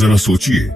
जरा सोचिए,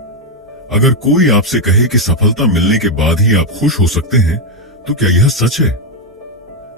अगर कोई आपसे कहे कि सफलता मिलने के बाद ही आप खुश हो सकते हैं, तो क्या यह सच है?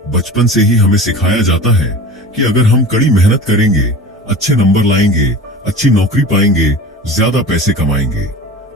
बचपन से ही हमें सिखाया जाता है कि अगर हम कड़ी मेहनत करेंगे, अच्छे नंबर लाएंगे, अच्छी नौकरी पाएंगे, ज्यादा पैसे कमाएंगे,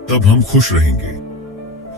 तब हम खुश रहेंगे।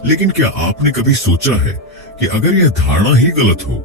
लेकिन क्या आपने कभी सोचा है कि अगर यह धारणा ही गलत हो,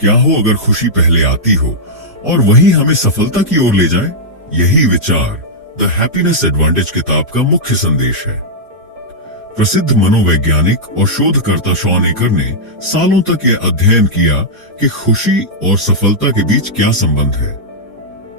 क्या हो अगर खुशी पहले आती हो और वही हमें सफलता की ओर ले जाए? यही विचार द हैप्पीनेस एडवांटेज किताब का मुख्य संदेश है। प्रसिद्ध मनोवैज्ञानिक और शोधकर्ता शॉन एकर ने सालों तक यह अध्ययन किया कि खुशी और सफलता के बीच क्या संबंध है।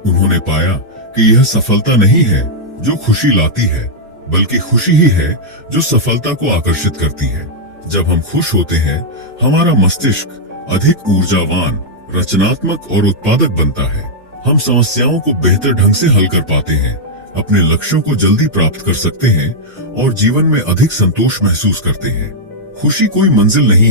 उन्होंने पाया कि यह सफलता नहीं है जो खुशी लाती है, बल्कि खुशी ही है जो सफलता को आकर्षित करती है। जब हम खुश होते हैं, हमारा मस्तिष्क अधिक ऊर्जावान, रचनात्मक और उत्पादक बनता है। हम समस्याओं को बेहतर ढंग से हल कर पाते हैं, अपने लक्ष्यों को जल्दी प्राप्त कर सकते हैं और जीवन में अधिक संतोष महसूस करते हैं। खुशी कोई मंजिल नहीं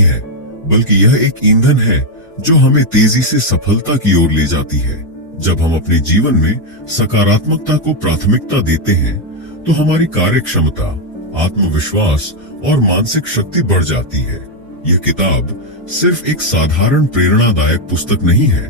है, बल्कि यह एक ईंधन है जो हमें तेजी से सफलता की ओर ले जाती है। जब हम अपने जीवन में सकारात्मकता को प्राथमिकता देते हैं, तो हमारी कार्य क्षमता, आत्मविश्वास और मानसिक शक्ति बढ़ जाती है। यह किताब सिर्फ एक साधारण प्रेरणादायक पुस्तक नहीं है,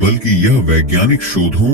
बल्कि यह वैज्ञानिक शोधों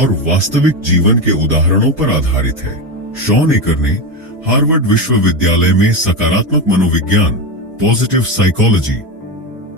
और वास्तविक जीवन के उदाहरणों पर आधारित है। शॉन एकर ने हार्वर्ड विश्वविद्यालय में सकारात्मक मनोविज्ञान, पॉजिटिव साइकोलॉजी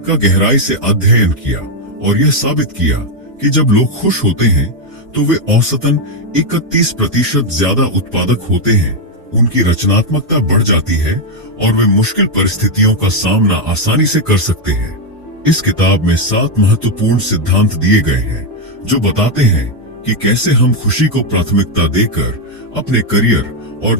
का गहराई से अध्ययन किया और यह साबित किया कि जब लोग खुश होते हैं तो वे औसतन 31% ज्यादा उत्पादक होते हैं, उनकी रचनात्मकता बढ़ जाती है और वे मुश्किल परिस्थितियों का सामना आसानी से कर सकते हैं। इस किताब में 7 महत्वपूर्ण सिद्धांत दिए गए हैं जो बताते हैं कि कैसे हम खुशी को प्राथमिकता देकर अपने करियर और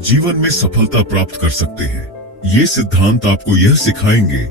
जीवन में सफलता प्राप्त कर सकते हैं। ये सिद्धांत आपको यह सिखाएंगे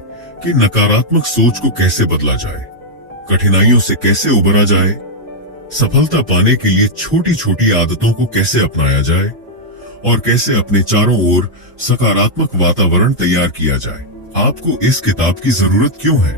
कि नकारात्मक सोच को कैसे बदला जाए, कठिनाइयों से कैसे उबरा जाए, सफलता पाने के लिए छोटी छोटी आदतों को कैसे अपनाया जाए और कैसे अपने चारों ओर सकारात्मक वातावरण तैयार किया जाए। आपको इस किताब की जरूरत क्यों है?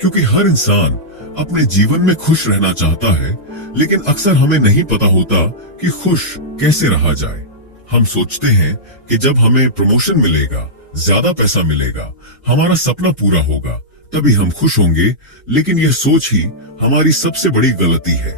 क्योंकि हर इंसान अपने जीवन में खुश रहना चाहता है, लेकिन अक्सर हमें नहीं पता होता कि खुश कैसे रहा जाए। हम सोचते हैं कि जब हमें प्रमोशन मिलेगा, ज्यादा पैसा मिलेगा, हमारा सपना पूरा होगा, तभी हम खुश होंगे, लेकिन यह सोच ही हमारी सबसे बड़ी गलती है।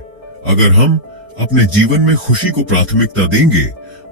अगर हम अपने जीवन में खुशी को प्राथमिकता देंगे,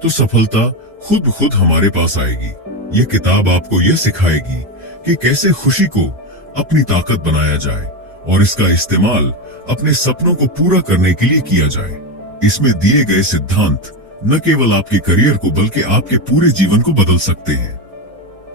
तो सफलता खुद ब खुद हमारे पास आएगी। यह किताब आपको यह सिखाएगी कि कैसे खुशी को अपनी ताकत बनाया जाए और इसका इस्तेमाल अपने सपनों को पूरा करने के लिए किया जाए। इसमें दिए गए सिद्धांत न केवल आपके करियर को बल्कि आपके पूरे जीवन को बदल सकते हैं।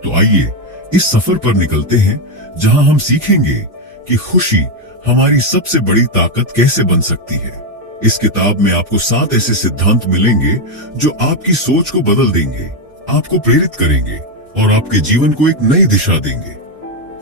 तो आइए इस सफर पर निकलते हैं, जहां हम सीखेंगे कि खुशी हमारी सबसे बड़ी ताकत कैसे बन सकती है। इस किताब में आपको 7 ऐसे सिद्धांत मिलेंगे जो आपकी सोच को बदल देंगे, आपको प्रेरित करेंगे और आपके जीवन को एक नई दिशा देंगे।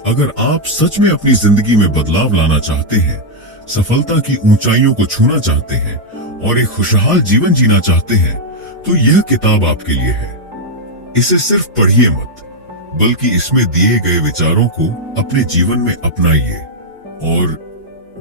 अगर आप सच में अपनी जिंदगी में बदलाव लाना चाहते हैं, सफलता की ऊंचाइयों को छूना चाहते हैं और एक खुशहाल जीवन जीना चाहते हैं, तो यह किताब आपके लिए है। इसे सिर्फ पढ़िए मत, बल्कि इसमें दिए गए विचारों को अपने जीवन में अपनाइए और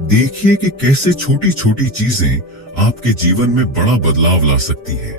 देखिए कि कैसे छोटी छोटी चीजें आपके जीवन में बड़ा बदलाव ला सकती हैं।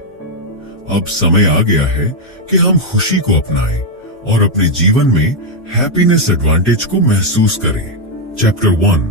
अब समय आ गया है कि हम खुशी को अपनाएं और अपने जीवन में हैप्पीनेस एडवांटेज को महसूस करें। Chapter 1,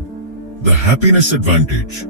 the happiness advantage.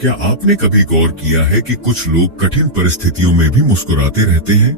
क्या आपने कभी गौर किया है कि कुछ लोग कठिन परिस्थितियों में भी मुस्कुराते रहते हैं,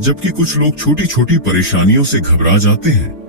जबकि कुछ लोग छोटी छोटी परेशानियों से घबरा जाते हैं?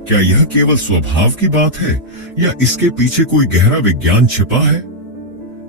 क्या यह केवल स्वभाव की बात है या इसके पीछे कोई गहरा विज्ञान छिपा है?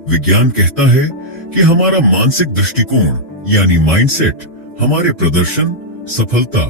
विज्ञान कहता है कि हमारा मानसिक दृष्टिकोण यानी माइंडसेट हमारे प्रदर्शन, सफलता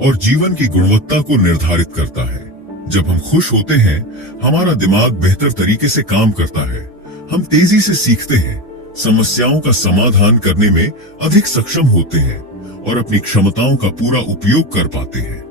और जीवन की गुणवत्ता को निर्धारित करता है। जब हम खुश होते हैं, हमारा दिमाग बेहतर तरीके से काम करता है, हम तेजी से सीखते हैं, समस्याओं का समाधान करने में अधिक सक्षम होते हैं और अपनी क्षमताओं का पूरा उपयोग कर पाते हैं।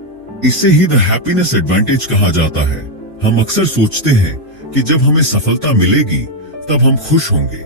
इसे ही द हैप्पीनेस एडवांटेज कहा जाता है। हम अक्सर सोचते हैं कि जब हमें सफलता मिलेगी तब हम खुश होंगे,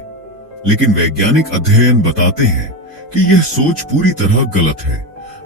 लेकिन वैज्ञानिक अध्ययन बताते हैं कि यह सोच पूरी तरह गलत है।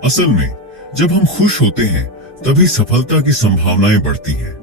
असल में जब हम खुश होते हैं तभी सफलता की संभावनाएं बढ़ती हैं।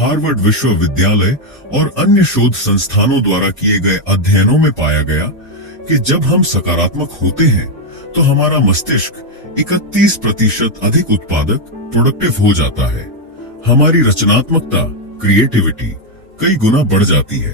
हार्वर्ड विश्वविद्यालय और अन्य शोध संस्थानों द्वारा किए गए अध्ययनों में पाया गया कि जब हम सकारात्मक होते हैं तो हमारा मस्तिष्क 31% अधिक उत्पादक प्रोडक्टिव हो जाता है। हमारी रचनात्मकता क्रिएटिविटी कई गुना बढ़ जाती है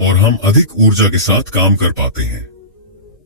और हम अधिक ऊर्जा के साथ काम कर पाते हैं।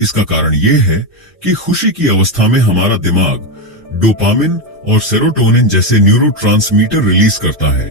इसका कारण यह है कि खुशी की अवस्था में हमारा दिमाग डोपामिन और सेरोटोनिन जैसे न्यूरोट्रांसमीटर रिलीज करता है,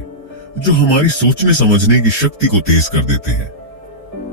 जो हमारी सोचने समझने की शक्ति को तेज कर देते हैं।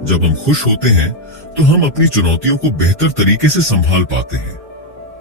जब हम खुश होते हैं तो हम अपनी चुनौतियों को बेहतर तरीके से संभाल पाते हैं।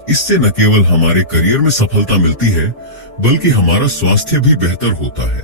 इससे न केवल हमारे करियर में सफलता मिलती है, बल्कि हमारा स्वास्थ्य भी बेहतर होता है,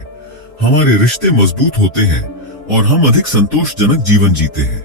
हमारे रिश्ते मजबूत होते हैं और हम अधिक संतोषजनक जीवन जीते हैं।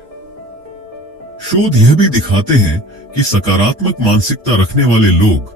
शोध यह भी दिखाते हैं कि सकारात्मक मानसिकता रखने वाले लोग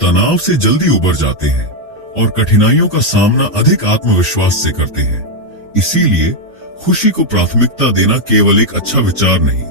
तनाव से जल्दी उबर जाते हैं और कठिनाइयों का सामना अधिक आत्मविश्वास से करते हैं। इसीलिए खुशी को प्राथमिकता देना केवल एक अच्छा विचार नहीं,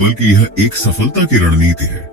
बल्कि यह एक सफलता की रणनीति है।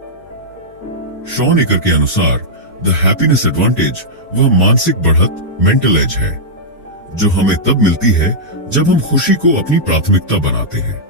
शॉन एकर के अनुसार द हैप्पीनेस एडवांटेज वह मानसिक बढ़त मेंटल एज है जो हमें तब मिलती है जब हम खुशी को अपनी प्राथमिकता बनाते हैं।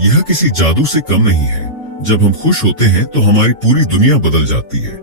यह किसी जादू से कम नहीं है। जब हम खुश होते हैं तो हमारी पूरी दुनिया बदल जाती है,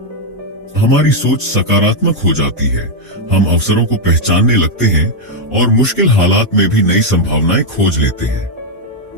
हमारी सोच सकारात्मक हो जाती है, हम अवसरों को पहचानने लगते हैं और मुश्किल हालात में भी नई संभावनाएं खोज लेते हैं।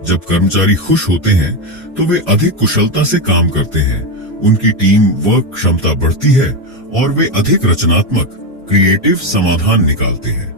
जब कर्मचारी खुश होते हैं तो वे अधिक कुशलता से काम करते हैं, उनकी टीम वर्क क्षमता बढ़ती है और वे अधिक रचनात्मक क्रिएटिव समाधान निकालते हैं।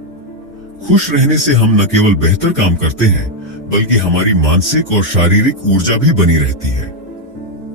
खुश रहने से हम न केवल बेहतर काम करते हैं, बल्कि हमारी मानसिक और शारीरिक ऊर्जा भी बनी रहती है।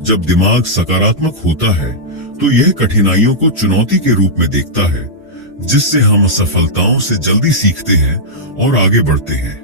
जब दिमाग सकारात्मक होता है तो यह कठिनाइयों को चुनौती के रूप में देखता है, जिससे हम असफलताओं से जल्दी सीखते हैं और आगे बढ़ते हैं।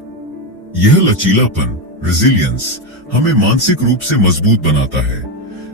यह लचीलापन रेजिलियंस हमें मानसिक रूप से मजबूत बनाता है,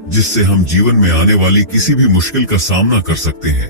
जिससे हम जीवन में आने वाली किसी भी मुश्किल का सामना कर सकते हैं।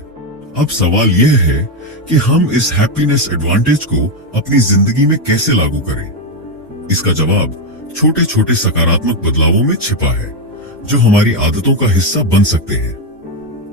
अब सवाल यह है कि हम इस हैप्पीनेस एडवांटेज को अपनी जिंदगी में कैसे लागू करें। इसका जवाब छोटे छोटे सकारात्मक बदलावों में छिपा है, जो हमारी आदतों का हिस्सा बन सकते हैं।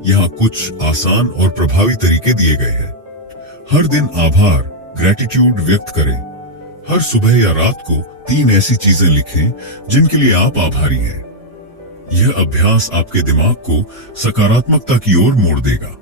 यहाँ कुछ आसान और प्रभावी तरीके दिए गए हैं। हर दिन आभार ग्रेटिट्यूड व्यक्त करें। हर सुबह या रात को 3 ऐसी चीजें लिखें जिनके लिए आप आभारी हैं। यह अभ्यास आपके दिमाग को सकारात्मकता की ओर मोड़ देगा।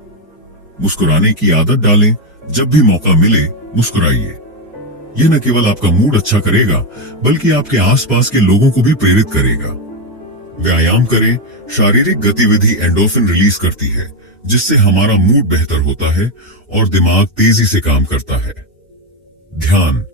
मुस्कुराने की आदत डालें। जब भी मौका मिले मुस्कुराइए। यह न केवल आपका मूड अच्छा करेगा, बल्कि आपके आसपास के लोगों को भी प्रेरित करेगा। व्यायाम करें। शारीरिक गतिविधि एंडोर्फिन रिलीज करती है, जिससे हमारा मूड बेहतर होता है और दिमाग तेजी से काम करता है। ध्यान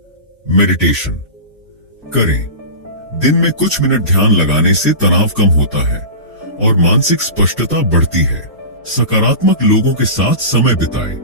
मेडिटेशन करें। दिन में कुछ मिनट ध्यान लगाने से तनाव कम होता है और मानसिक स्पष्टता बढ़ती है। सकारात्मक लोगों के साथ समय बिताएं।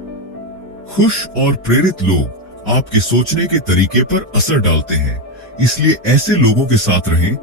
खुश और प्रेरित लोग आपके सोचने के तरीके पर असर डालते हैं, इसलिए ऐसे लोगों के साथ रहें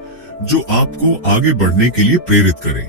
जो आपको आगे बढ़ने के लिए प्रेरित करें।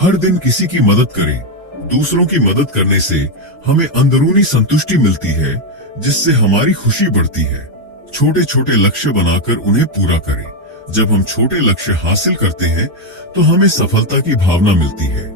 हर दिन किसी की मदद करें। दूसरों की मदद करने से हमें अंदरूनी संतुष्टि मिलती है, जिससे हमारी खुशी बढ़ती है। छोटे छोटे लक्ष्य बनाकर उन्हें पूरा करें। जब हम छोटे लक्ष्य हासिल करते हैं तो हमें सफलता की भावना मिलती है,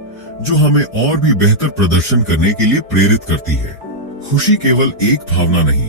जो हमें और भी बेहतर प्रदर्शन करने के लिए प्रेरित करती है। खुशी केवल एक भावना नहीं,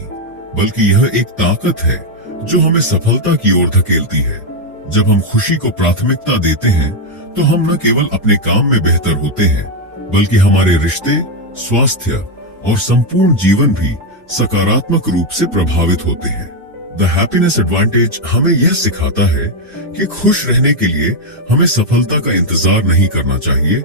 बल्कि यह एक ताकत है जो हमें सफलता की ओर धकेलती है। जब हम खुशी को प्राथमिकता देते हैं तो हम न केवल अपने काम में बेहतर होते हैं, बल्कि हमारे रिश्ते, स्वास्थ्य और संपूर्ण जीवन भी सकारात्मक रूप से प्रभावित होते हैं। द हैप्पीनेस एडवांटेज हमें यह सिखाता है कि खुश रहने के लिए हमें सफलता का इंतजार नहीं करना चाहिए,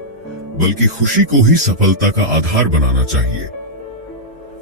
बल्कि खुशी को ही सफलता का आधार बनाना चाहिए।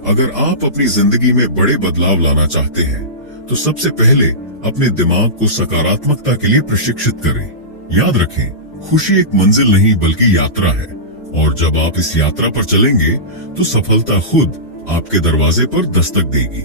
अगर आप अपनी जिंदगी में बड़े बदलाव लाना चाहते हैं, तो सबसे पहले अपने दिमाग को सकारात्मकता के लिए प्रशिक्षित करें। याद रखें, खुशी एक मंजिल नहीं बल्कि यात्रा है, और जब आप इस यात्रा पर चलेंगे तो सफलता खुद आपके दरवाजे पर दस्तक देगी।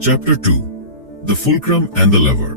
Chapter 2 the fulcrum and the lever.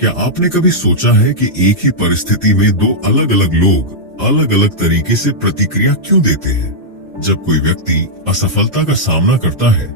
क्या आपने कभी सोचा है कि एक ही परिस्थिति में 2 अलग अलग लोग अलग अलग तरीके से प्रतिक्रिया क्यों देते हैं? जब कोई व्यक्ति असफलता का सामना करता है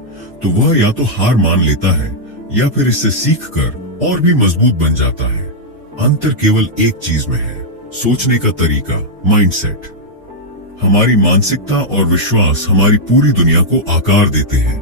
तो वह या तो हार मान लेता है या फिर इससे सीखकर और भी मजबूत बन जाता है। अंतर केवल एक चीज में है, सोचने का तरीका, माइंडसेट। हमारी मानसिकता और विश्वास हमारी पूरी दुनिया को आकार देते हैं।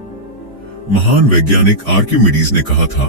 महान वैज्ञानिक आर्किमिडीज ने कहा था,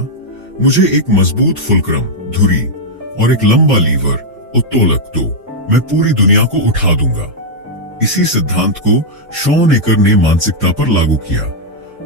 मुझे एक मजबूत फुलक्रम, धुरी और एक लंबा लीवर उत्तोलक दो, मैं पूरी दुनिया को उठा दूंगा। इसी सिद्धांत को शॉन एकर ने मानसिकता पर लागू किया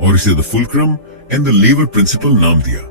और इसे the fulcrum and the lever principle नाम दिया।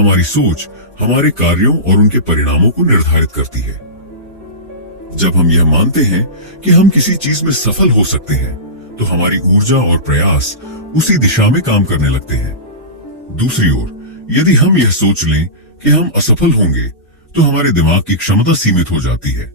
हमारी सोच हमारे कार्यों और उनके परिणामों को निर्धारित करती है। जब हम यह मानते हैं कि हम किसी चीज में सफल हो सकते हैं, तो हमारी ऊर्जा और प्रयास उसी दिशा में काम करने लगते हैं। दूसरी ओर, यदि हम यह सोच लें कि हम असफल होंगे, तो हमारे दिमाग की क्षमता सीमित हो जाती है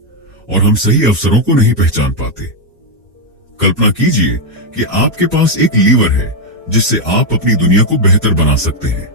और हम सही अवसरों को नहीं पहचान पाते। कल्पना कीजिए कि आपके पास एक लीवर है जिससे आप अपनी दुनिया को बेहतर बना सकते हैं।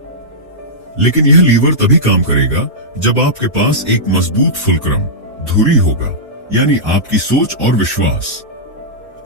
लेकिन यह लीवर तभी काम करेगा जब आपके पास एक मजबूत फुलक्रम धुरी होगा, यानी आपकी सोच और विश्वास।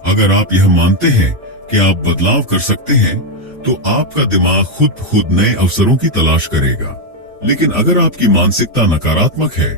अगर आप यह मानते हैं कि आप बदलाव कर सकते हैं, तो आपका दिमाग खुद नए अवसरों की तलाश करेगा। लेकिन अगर आपकी मानसिकता नकारात्मक है,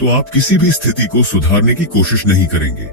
तो आप किसी भी स्थिति को सुधारने की कोशिश नहीं करेंगे।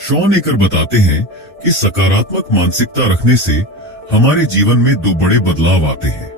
शॉन एकर बताते हैं कि सकारात्मक मानसिकता रखने से हमारे जीवन में दो बड़े बदलाव आते हैं।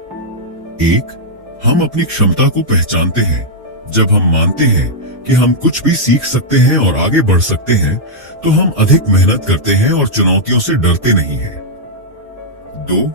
एक, हम अपनी क्षमता को पहचानते हैं। जब हम मानते हैं कि हम कुछ भी सीख सकते हैं और आगे बढ़ सकते हैं, तो हम अधिक मेहनत करते हैं और चुनौतियों से डरते नहीं हैं। दो,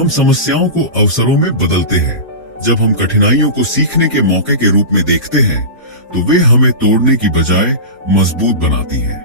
हम समस्याओं को अवसरों में बदलते हैं। जब हम कठिनाइयों को सीखने के मौके के रूप में देखते हैं, तो वे हमें तोड़ने की बजाय मजबूत बनाती हैं।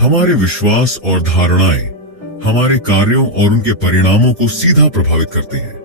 हमारे विश्वास और धारणाएं हमारे कार्यों और उनके परिणामों को सीधा प्रभावित करते हैं।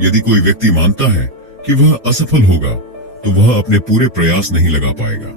यदि कोई व्यक्ति मानता है कि वह असफल होगा, तो वह अपने पूरे प्रयास नहीं लगा पाएगा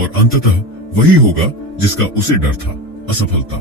और अंततः वही होगा जिसका उसे डर था, असफलता।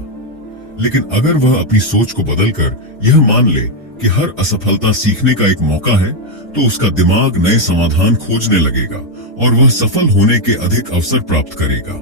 लेकिन अगर वह अपनी सोच को बदलकर यह मान ले कि हर असफलता सीखने का एक मौका है, तो उसका दिमाग नए समाधान खोजने लगेगा और वह सफल होने के अधिक अवसर प्राप्त करेगा।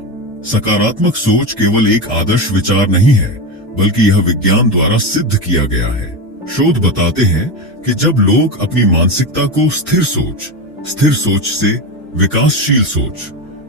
सकारात्मक सोच केवल एक आदर्श विचार नहीं है, बल्कि यह विज्ञान द्वारा सिद्ध किया गया है। शोध बताते हैं कि जब लोग अपनी मानसिकता को स्थिर सोच से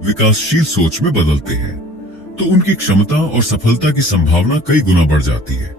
विकासशील सोच में बदलते हैं, तो उनकी क्षमता और सफलता की संभावना कई गुना बढ़ जाती है।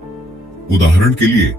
उदाहरण के लिए,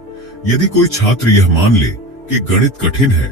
यदि कोई छात्र यह मान ले कि गणित कठिन है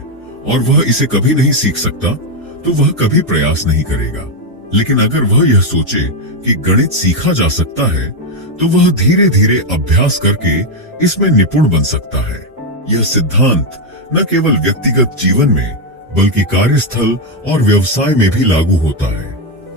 और वह इसे कभी नहीं सीख सकता, तो वह कभी प्रयास नहीं करेगा। लेकिन अगर वह यह सोचे कि गणित सीखा जा सकता है, तो वह धीरे धीरे अभ्यास करके इसमें निपुण बन सकता है। यह सिद्धांत न केवल व्यक्तिगत जीवन में, बल्कि कार्यस्थल और व्यवसाय में भी लागू होता है।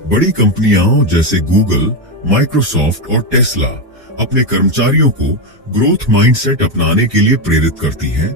बड़ी कंपनियां जैसे गूगल, माइक्रोसॉफ्ट और टेस्ला अपने कर्मचारियों को ग्रोथ माइंडसेट अपनाने के लिए प्रेरित करती हैं,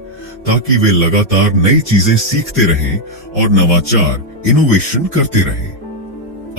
ताकि वे लगातार नई चीजें सीखते रहें और नवाचार इनोवेशन करते रहें।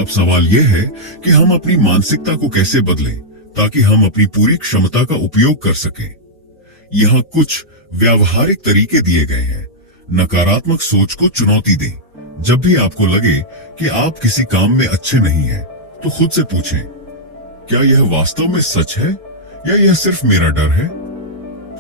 अब सवाल यह है कि हम अपनी मानसिकता को कैसे बदलें ताकि हम अपनी पूरी क्षमता का उपयोग कर सकें। यहाँ कुछ व्यावहारिक तरीके दिए गए हैं। नकारात्मक सोच को चुनौती दें। जब भी आपको लगे कि आप किसी काम में अच्छे नहीं हैं, तो खुद से पूछें, क्या यह वास्तव में सच है या यह सिर्फ मेरा डर है?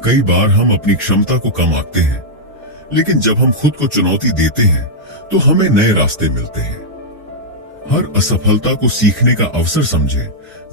कई बार हम अपनी क्षमता को कम आंकते हैं, लेकिन जब हम खुद को चुनौती देते हैं, तो हमें नए रास्ते मिलते हैं। हर असफलता को सीखने का अवसर समझें।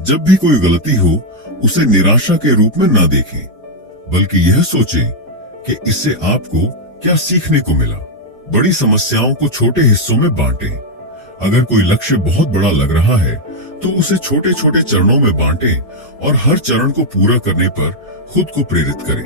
जब भी कोई गलती हो, उसे निराशा के रूप में न देखें, बल्कि यह सोचें कि इससे आपको क्या सीखने को मिला। बड़ी समस्याओं को छोटे हिस्सों में बांटें। अगर कोई लक्ष्य बहुत बड़ा लग रहा है, तो उसे छोटे छोटे चरणों में बांटें और हर चरण को पूरा करने पर खुद को प्रेरित करें।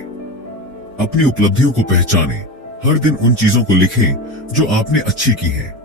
अपनी उपलब्धियों को पहचानें। हर दिन उन चीजों को लिखें जो आपने अच्छी की हैं।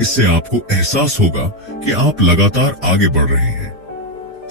इससे आपको एहसास होगा कि आप लगातार आगे बढ़ रहे हैं।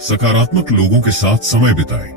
सकारात्मक लोगों के साथ समय बिताएं।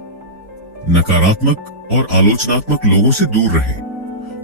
नकारात्मक और आलोचनात्मक लोगों से दूर रहें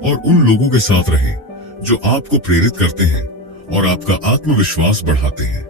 और उन लोगों के साथ रहें जो आपको प्रेरित करते हैं और आपका आत्मविश्वास बढ़ाते हैं।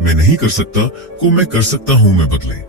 मैं नहीं कर सकता को मैं कर सकता हूं में बदलें।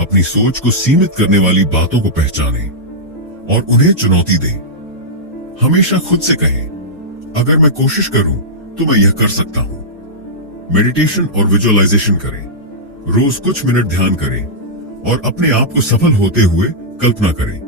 अपनी सोच को सीमित करने वाली बातों को पहचानें और उन्हें चुनौती दें। हमेशा खुद से कहें, अगर मैं कोशिश करूं तो मैं यह कर सकता हूं। मेडिटेशन और विजुअलाइजेशन करें। रोज कुछ मिनट ध्यान करें और अपने आप को सफल होते हुए कल्पना करें।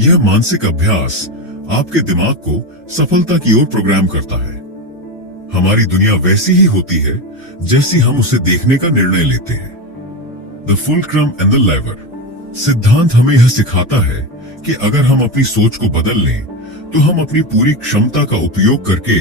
यह मानसिक अभ्यास आपके दिमाग को सफलता की ओर प्रोग्राम करता है। हमारी दुनिया वैसी ही होती है जैसी हम उसे देखने का निर्णय लेते हैं। The fulcrum and the lever सिद्धांत हमें यह सिखाता है कि अगर हम अपनी सोच को बदल लें, तो हम अपनी पूरी क्षमता का उपयोग करके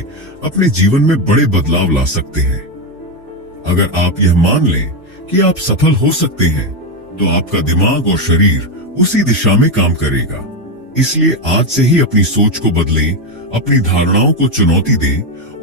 अपने जीवन में बड़े बदलाव ला सकते हैं। अगर आप यह मान लें कि आप सफल हो सकते हैं, तो आपका दिमाग और शरीर उसी दिशा में काम करेगा। इसलिए आज से ही अपनी सोच को बदलें, अपनी धारणाओं को चुनौती दें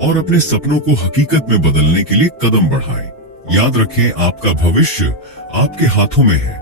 और अपने सपनों को हकीकत में बदलने के लिए कदम बढ़ाएं। याद रखें, आपका भविष्य आपके हाथों में है।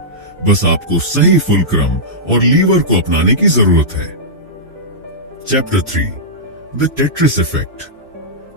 बस आपको सही फुलक्रम और लीवर को अपनाने की जरूरत है। Chapter 3, the Tetris effect.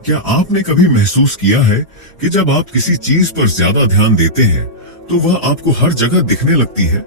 क्या आपने कभी महसूस किया है कि जब आप किसी चीज पर ज्यादा ध्यान देते हैं तो वह आपको हर जगह दिखने लगती है?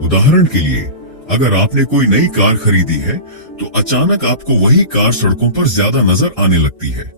उदाहरण के लिए, अगर आपने कोई नई कार खरीदी है तो अचानक आपको वही कार सड़कों पर ज्यादा नजर आने लगती है।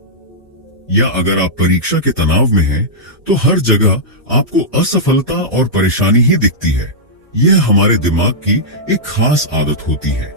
या अगर आप परीक्षा के तनाव में हैं तो हर जगह आपको असफलता और परेशानी ही दिखती है। यह हमारे दिमाग की एक खास आदत होती है।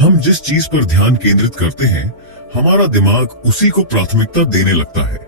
हम जिस चीज पर ध्यान केंद्रित करते हैं, हमारा दिमाग उसी को प्राथमिकता देने लगता है।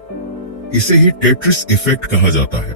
इसे ही टेट्रिस इफेक्ट कहा जाता है।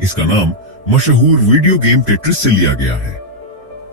इसका नाम मशहूर वीडियो गेम टेट्रिस से लिया गया है।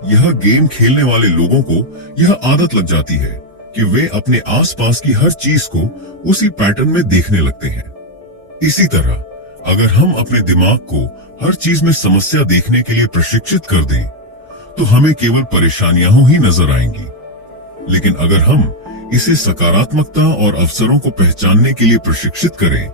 यह गेम खेलने वाले लोगों को यह आदत लग जाती है कि वे अपने आसपास की हर चीज को उसी पैटर्न में देखने लगते हैं। इसी तरह अगर हम अपने दिमाग को हर चीज में समस्या देखने के लिए प्रशिक्षित कर दें, तो हमें केवल परेशानियां ही नजर आएंगी। लेकिन अगर हम इसे सकारात्मकता और अवसरों को पहचानने के लिए प्रशिक्षित करें,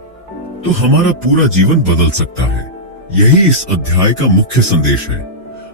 तो हमारा पूरा जीवन बदल सकता है। यही इस अध्याय का मुख्य संदेश है।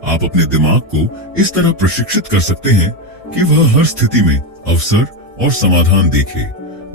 आप अपने दिमाग को इस तरह प्रशिक्षित कर सकते हैं कि वह हर स्थिति में अवसर और समाधान देखे,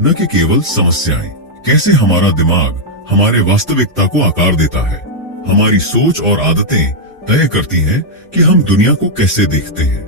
न कि केवल समस्याएं। कैसे हमारा दिमाग हमारे वास्तविकता को आकार देता है। हमारी सोच और आदतें तय करती हैं कि हम दुनिया को कैसे देखते हैं।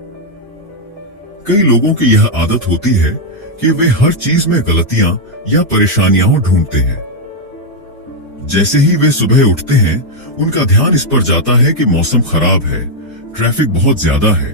कई लोगों की यह आदत होती है कि वे हर चीज में गलतियां या परेशानियां ढूंढते हैं। जैसे ही वे सुबह उठते हैं, उनका ध्यान इस पर जाता है कि मौसम खराब है, ट्रैफिक बहुत ज्यादा है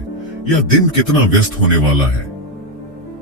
या दिन कितना व्यस्त होने वाला है।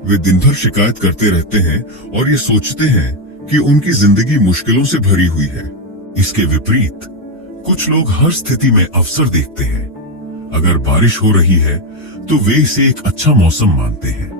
वे दिन भर शिकायत करते रहते हैं और ये सोचते हैं कि उनकी जिंदगी मुश्किलों से भरी हुई है। इसके विपरीत कुछ लोग हर स्थिति में अवसर देखते हैं। अगर बारिश हो रही है तो वे इसे एक अच्छा मौसम मानते हैं।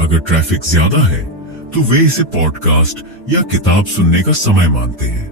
अगर ट्रैफिक ज्यादा है तो वे इसे पॉडकास्ट या किताब सुनने का समय मानते हैं।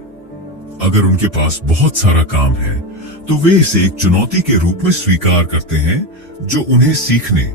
अगर उनके पास बहुत सारा काम है तो वे इसे एक चुनौती के रूप में स्वीकार करते हैं, जो उन्हें सीखने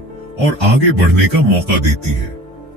और आगे बढ़ने का मौका देती है।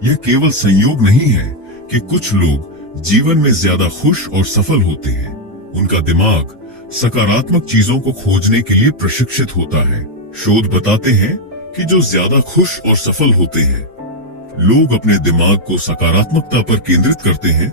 यह केवल संयोग नहीं है कि कुछ लोग जीवन में ज्यादा खुश और सफल होते हैं। उनका दिमाग सकारात्मक चीजों को खोजने के लिए प्रशिक्षित होता है। शोध बताते हैं कि जो ज्यादा खुश और सफल होते हैं, लोग अपने दिमाग को सकारात्मकता पर केंद्रित करते हैं,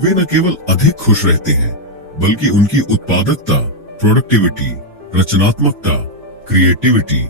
वे न केवल अधिक खुश रहते हैं, बल्कि उनकी उत्पादकता, प्रोडक्टिविटी, रचनात्मकता, क्रिएटिविटी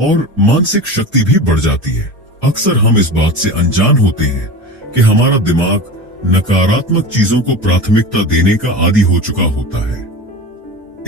और मानसिक शक्ति भी बढ़ जाती है। अक्सर हम इस बात से अनजान होते हैं कि हमारा दिमाग नकारात्मक चीजों को प्राथमिकता देने का आदी हो चुका होता है।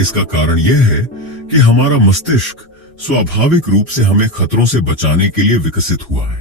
इसका कारण यह है कि हमारा मस्तिष्क स्वाभाविक रूप से हमें खतरों से बचाने के लिए विकसित हुआ है।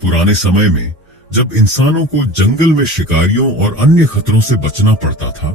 पुराने समय में जब इंसानों को जंगल में शिकारियों और अन्य खतरों से बचना पड़ता था,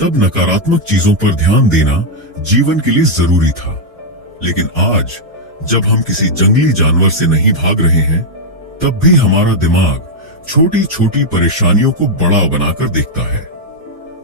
तब नकारात्मक चीजों पर ध्यान देना जीवन के लिए जरूरी था। लेकिन आज जब हम किसी जंगली जानवर से नहीं भाग रहे हैं, तब भी हमारा दिमाग छोटी छोटी परेशानियों को बड़ा बनाकर देखता है।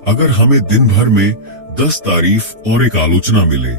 अगर हमें दिन भर में 10 तारीफ और एक आलोचना मिले,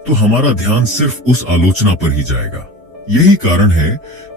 तो हमारा ध्यान सिर्फ उस आलोचना पर ही जाएगा। यही कारण है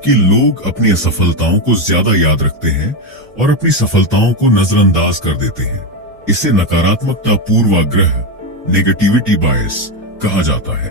कि लोग अपनी असफलताओं को ज्यादा याद रखते हैं और अपनी सफलताओं को नजरअंदाज कर देते हैं। इसे नकारात्मकता पूर्वाग्रह, नेगेटिविटी बायस कहा जाता है।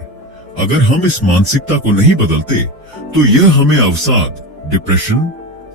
अगर हम इस मानसिकता को नहीं बदलते, तो यह हमें अवसाद, डिप्रेशन,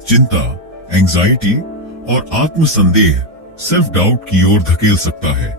चिंता, एंजाइटी और आत्मसंदेह, सेल्फ डाउट की ओर धकेल सकता है।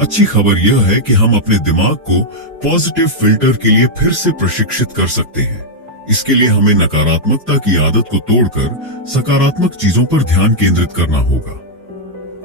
अच्छी खबर यह है कि हम अपने दिमाग को पॉजिटिव फिल्टर के लिए फिर से प्रशिक्षित कर सकते हैं। इसके लिए हमें नकारात्मकता की आदत को तोड़कर सकारात्मक चीजों पर ध्यान केंद्रित करना होगा।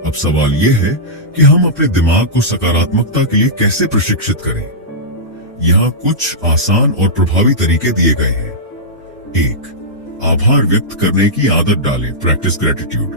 अब सवाल यह है कि हम अपने दिमाग को सकारात्मकता के लिए कैसे प्रशिक्षित करें। यहाँ कुछ आसान और प्रभावी तरीके दिए गए हैं। 1. आभार व्यक्त करने की आदत डालें। Practice gratitude.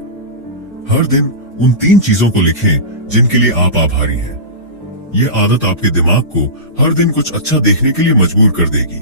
हर दिन उन 3 चीजों को लिखें जिनके लिए आप आभारी हैं। यह आदत आपके दिमाग को हर दिन कुछ अच्छा देखने के लिए मजबूर कर देगी।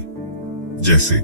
जैसे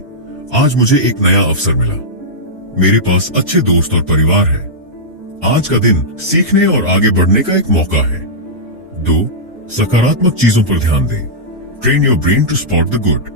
आज मुझे एक नया अवसर मिला। मेरे पास अच्छे दोस्त और परिवार है। आज का दिन सीखने और आगे बढ़ने का एक मौका है। 2. सकारात्मक चीजों पर ध्यान दें। Train your brain to spot the good.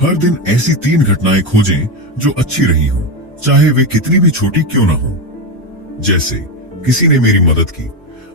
हर दिन ऐसी 3 घटनाएं खोजें जो अच्छी रही हों, चाहे वे कितनी भी छोटी क्यों ना हों। जैसे किसी ने मेरी मदद की,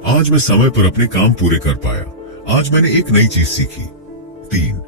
आज मैं समय पर अपने काम पूरे कर पाया, आज मैंने एक नई चीज सीखी। 3.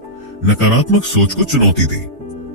नकारात्मक सोच को चुनौती दें।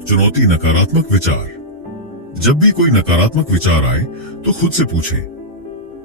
चुनौती नकारात्मक विचार। जब भी कोई नकारात्मक विचार आए तो खुद से पूछें,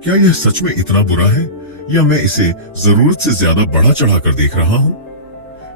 क्या यह सच में इतना बुरा है या मैं इसे जरूरत से ज्यादा बढ़ा चढ़ाकर देख रहा हूं?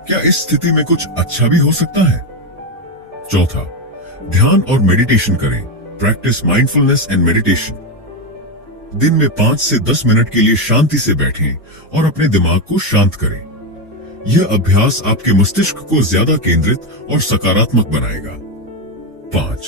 क्या इस स्थिति में कुछ अच्छा भी हो सकता है? 4. ध्यान और मेडिटेशन करें। Practice mindfulness and meditation. दिन में 5 से 10 मिनट के लिए शांति से बैठें और अपने दिमाग को शांत करें। यह अभ्यास आपके मस्तिष्क को ज्यादा केंद्रित और सकारात्मक बनाएगा। 5.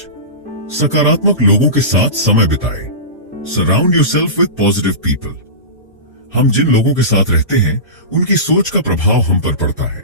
सकारात्मक लोगों के साथ समय बिताएं। Surround yourself with positive people. हम जिन लोगों के साथ रहते हैं उनकी सोच का प्रभाव हम पर पड़ता है,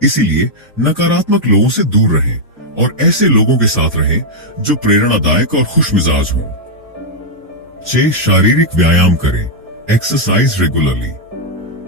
इसीलिए नकारात्मक लोगों से दूर रहें और ऐसे लोगों के साथ रहें जो प्रेरणादायक और खुशमिजाज हों। 6. शारीरिक व्यायाम करें। Exercise regularly.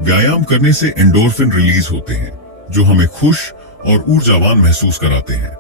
व्यायाम करने से एंडोर्फिन रिलीज होते हैं जो हमें खुश और ऊर्जावान महसूस कराते हैं।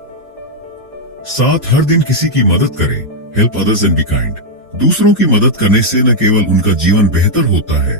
7. हर दिन किसी की मदद करें। Help others and be kind. दूसरों की मदद करने से न केवल उनका जीवन बेहतर होता है,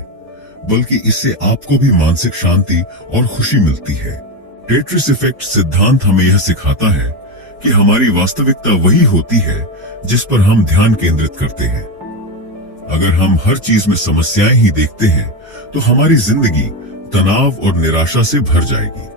बल्कि इससे आपको भी मानसिक शांति और खुशी मिलती है। टेट्रिस इफेक्ट सिद्धांत हमें यह सिखाता है कि हमारी वास्तविकता वही होती है जिस पर हम ध्यान केंद्रित करते हैं। अगर हम हर चीज में समस्याएं ही देखते हैं तो हमारी जिंदगी तनाव और निराशा से भर जाएगी।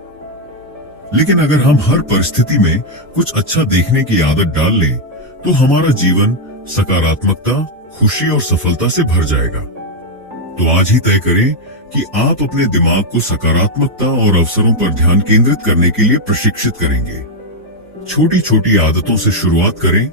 लेकिन अगर हम हर परिस्थिति में कुछ अच्छा देखने की आदत डाल लें तो हमारा जीवन सकारात्मकता, खुशी और सफलता से भर जाएगा। तो आज ही तय करें कि आप अपने दिमाग को सकारात्मकता और अवसरों पर ध्यान केंद्रित करने के लिए प्रशिक्षित करेंगे। छोटी छोटी आदतों से शुरुआत करें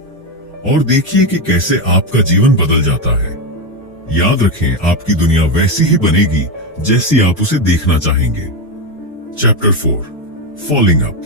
और देखिए कि कैसे आपका जीवन बदल जाता है। याद रखें, आपकी दुनिया वैसी ही बनेगी जैसी आप उसे देखना चाहेंगे। Chapter 4, falling up.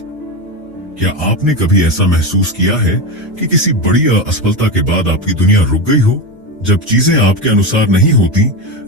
क्या आपने कभी ऐसा महसूस किया है कि किसी बड़ी असफलता के बाद आपकी दुनिया रुक गई हो? जब चीजें आपके अनुसार नहीं होती,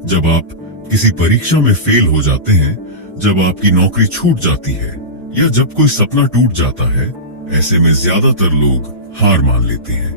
जब आप किसी परीक्षा में फेल हो जाते हैं, जब आपकी नौकरी छूट जाती है या जब कोई सपना टूट जाता है, ऐसे में ज्यादातर लोग हार मान लेते हैं।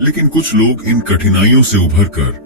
लेकिन कुछ लोग इन कठिनाइयों से उभरकर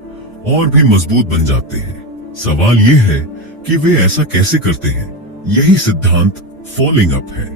और भी मजबूत बन जाते हैं। सवाल यह है कि वे ऐसा कैसे करते हैं। यही सिद्धांत फॉलिंग अप है,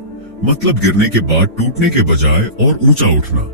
मतलब गिरने के बाद टूटने के बजाय और ऊंचा उठना।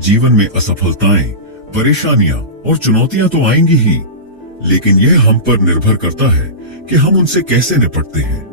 जीवन में असफलताएं, परेशानियां और चुनौतियां तो आएंगी ही, लेकिन यह हम पर निर्भर करता है कि हम उनसे कैसे निपटते हैं।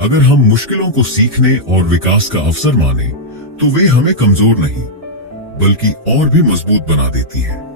अगर हम मुश्किलों को सीखने और विकास का अवसर माने तो वे हमें कमजोर नहीं बल्कि और भी मजबूत बना देती हैं।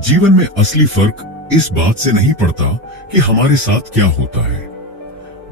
जीवन में असली फर्क इस बात से नहीं पड़ता कि हमारे साथ क्या होता है,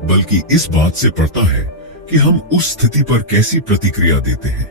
बल्कि इस बात से पड़ता है कि हम उस स्थिति पर कैसी प्रतिक्रिया देते हैं।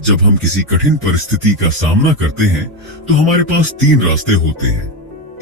जब हम किसी कठिन परिस्थिति का सामना करते हैं तो हमारे पास 3 रास्ते होते हैं।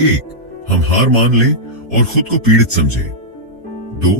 1. हम हार मान लें और खुद को पीड़ित समझें। 2.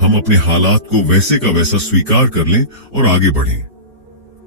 हम अपने हालात को वैसे का वैसा स्वीकार कर लें और आगे बढ़ें।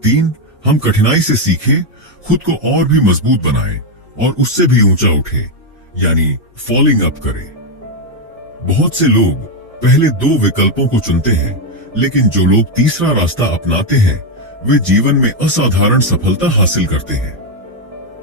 3. हम कठिनाई से सीखें, खुद को और भी मजबूत बनाएं और उससे भी ऊंचा उठें, यानी फॉलिंग अप करें। बहुत से लोग पहले 2 विकल्पों को चुनते हैं, लेकिन जो लोग तीसरा रास्ता अपनाते हैं वे जीवन में असाधारण सफलता हासिल करते हैं।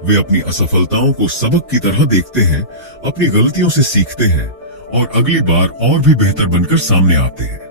वे अपनी असफलताओं को सबक की तरह देखते हैं, अपनी गलतियों से सीखते हैं और अगली बार और भी बेहतर बनकर सामने आते हैं।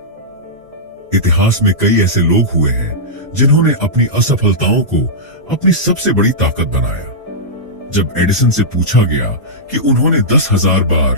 इतिहास में कई ऐसे लोग हुए हैं जिन्होंने अपनी असफलताओं को अपनी सबसे बड़ी ताकत बनाया। जब एडिसन से पूछा गया कि उन्होंने 10,000 बार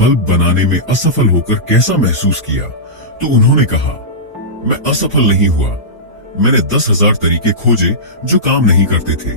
बल्ब बनाने में असफल होकर कैसा महसूस किया, तो उन्होंने कहा, मैं असफल नहीं हुआ, मैंने 10,000 तरीके खोजे जो काम नहीं करते थे।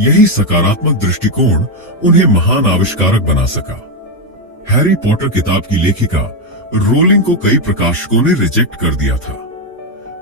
यही सकारात्मक दृष्टिकोण उन्हें महान आविष्कारक बना सका। हैरी पॉटर किताब की लेखिका रोलिंग को कई प्रकाशकों ने रिजेक्ट कर दिया था।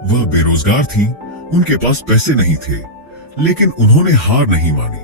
वह बेरोजगार थीं, उनके पास पैसे नहीं थे, लेकिन उन्होंने हार नहीं मानी।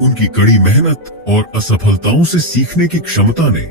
उनकी कड़ी मेहनत और असफलताओं से सीखने की क्षमता ने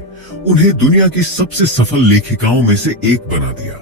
उन्हें दुनिया की सबसे सफल लेखिकाओं में से एक बना दिया।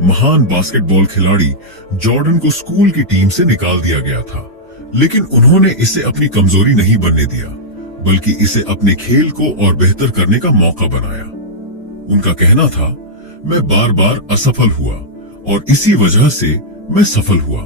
महान बास्केटबॉल खिलाड़ी जॉर्डन को स्कूल की टीम से निकाल दिया गया था, लेकिन उन्होंने इसे अपनी कमजोरी नहीं बनने दिया, बल्कि इसे अपने खेल को और बेहतर करने का मौका बनाया। उनका कहना था, मैं बार बार असफल हुआ और इसी वजह से मैं सफल हुआ।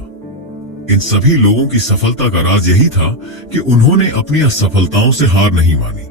इन सभी लोगों की सफलता का राज यही था कि उन्होंने अपनी असफलताओं से हार नहीं मानी,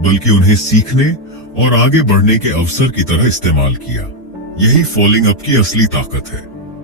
बल्कि उन्हें सीखने और आगे बढ़ने के अवसर की तरह इस्तेमाल किया। यही फॉलोइंग अप की असली ताकत है।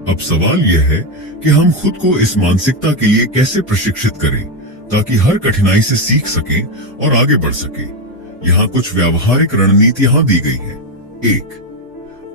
अब सवाल यह है कि हम खुद को इस मानसिकता के लिए कैसे प्रशिक्षित करें ताकि हर कठिनाई से सीख सकें और आगे बढ़ सकें। यहाँ कुछ व्यावहारिक रणनीतियां दी गई हैं। 1.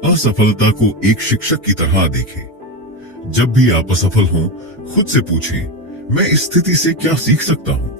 असफलता को एक शिक्षक की तरह देखें। जब भी आप असफल हों, खुद से पूछें, मैं इस स्थिति से क्या सीख सकता हूँ?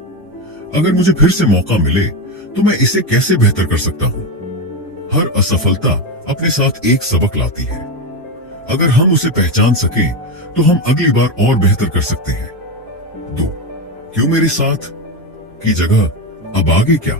अगर मुझे फिर से मौका मिले तो मैं इसे कैसे बेहतर कर सकता हूँ? हर असफलता अपने साथ एक सबक लाती है। अगर हम उसे पहचान सकें तो हम अगली बार और बेहतर कर सकते हैं। 2. क्यों मेरे साथ की जगह अब आगे क्या?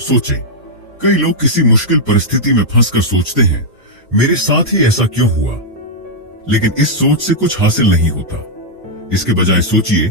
सोचें, कई लोग किसी मुश्किल परिस्थिति में फंसकर सोचते हैं, मेरे साथ ही ऐसा क्यों हुआ? लेकिन इस सोच से कुछ हासिल नहीं होता। इसके बजाय सोचिए,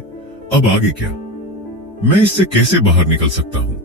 अब आगे क्या? मैं इससे कैसे बाहर निकल सकता हूँ?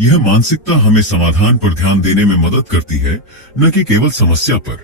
यह मानसिकता हमें समाधान पर ध्यान देने में मदद करती है, न कि केवल समस्या पर।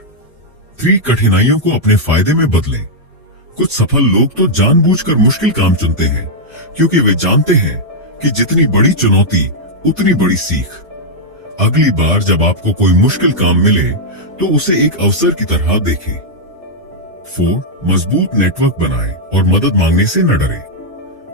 3. कठिनाइयों को अपने फायदे में बदलें। कुछ सफल लोग तो जानबूझकर मुश्किल काम चुनते हैं, क्योंकि वे जानते हैं कि जितनी बड़ी चुनौती उतनी बड़ी सीख। अगली बार जब आपको कोई मुश्किल काम मिले तो उसे एक अवसर की तरह देखें। 4. मजबूत नेटवर्क बनाएं और मदद मांगने से न डरें।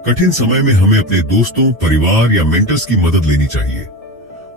कठिन समय में हमें अपने दोस्तों, परिवार या मेंटर्स की मदद लेनी चाहिए।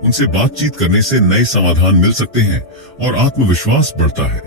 उनसे बातचीत करने से नए समाधान मिल सकते हैं और आत्मविश्वास बढ़ता है।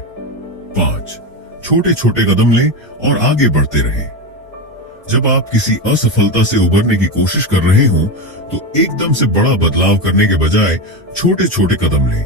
5. छोटे छोटे कदम लें और आगे बढ़ते रहें। जब आप किसी असफलता से उबरने की कोशिश कर रहे हों, तो एकदम से बड़ा बदलाव करने के बजाय छोटे छोटे कदम लें।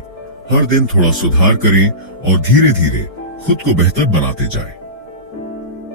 हर दिन थोड़ा सुधार करें और धीरे धीरे खुद को बेहतर बनाते जाएं।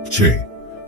6.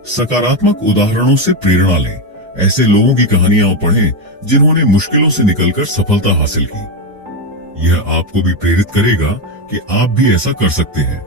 सकारात्मक उदाहरणों से प्रेरणा लें। ऐसे लोगों की कहानियां पढ़ें जिन्होंने मुश्किलों से निकलकर सफलता हासिल की। यह आपको भी प्रेरित करेगा कि आप भी ऐसा कर सकते हैं।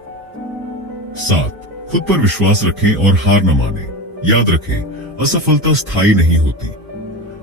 7. खुद पर विश्वास रखें और हार न मानें। याद रखें, असफलता स्थायी नहीं होती।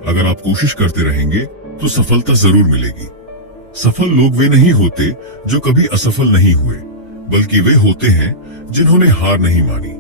अगर आप कोशिश करते रहेंगे तो सफलता जरूर मिलेगी। सफल लोग वे नहीं होते जो कभी असफल नहीं हुए, बल्कि वे होते हैं जिन्होंने हार नहीं मानी।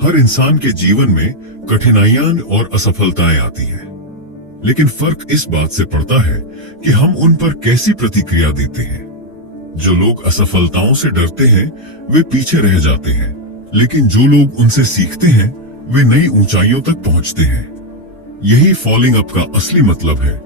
हर इंसान के जीवन में कठिनाइयां और असफलताएं आती हैं, लेकिन फर्क इस बात से पड़ता है कि हम उन पर कैसी प्रतिक्रिया देते हैं। जो लोग असफलताओं से डरते हैं वे पीछे रह जाते हैं, लेकिन जो लोग उनसे सीखते हैं वे नई ऊंचाइयों तक पहुंचते हैं। यही फॉलोइंग अप का असली मतलब है,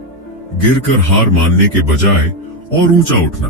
गिरकर हार मानने के बजाय और ऊंचा उठना।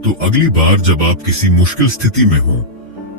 तो अगली बार जब आप किसी मुश्किल स्थिति में हो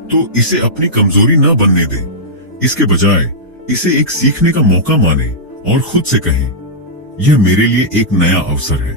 तो इसे अपनी कमजोरी न बनने दें। इसके बजाय इसे एक सीखने का मौका माने और खुद से कहें, यह मेरे लिए एक नया अवसर है।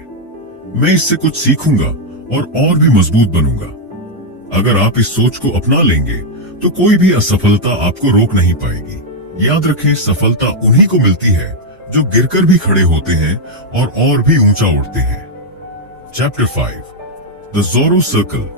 मैं इससे कुछ सीखूंगा और भी मजबूत बनूंगा। अगर आप इस सोच को अपना लेंगे तो कोई भी असफलता आपको रोक नहीं पाएगी। याद रखें, सफलता उन्हीं को मिलती है जो गिरकर भी खड़े होते हैं और भी ऊंचा उठते हैं। Chapter 5, the zero circle.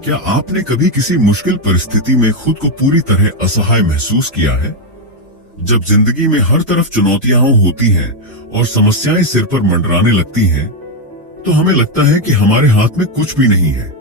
क्या आपने कभी किसी मुश्किल परिस्थिति में खुद को पूरी तरह असहाय महसूस किया है? जब जिंदगी में हर तरफ चुनौतियां होती हैं और समस्याएं सिर पर मंडराने लगती हैं, तो हमें लगता है कि हमारे हाथ में कुछ भी नहीं है।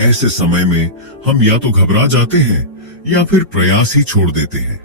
ऐसे समय में हम या तो घबरा जाते हैं या फिर प्रयास ही छोड़ देते हैं।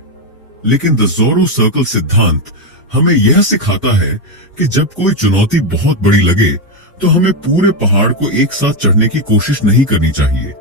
लेकिन द ज़ोरो सर्कल सिद्धांत हमें यह सिखाता है कि जब कोई चुनौती बहुत बड़ी लगे तो हमें पूरे पहाड़ को एक साथ चढ़ने की कोशिश नहीं करनी चाहिए,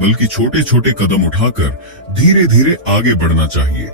बल्कि छोटे छोटे कदम उठाकर धीरे धीरे आगे बढ़ना चाहिए।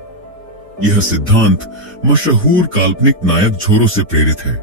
यह सिद्धांत मशहूर काल्पनिक नायक ज़ोरो से प्रेरित है।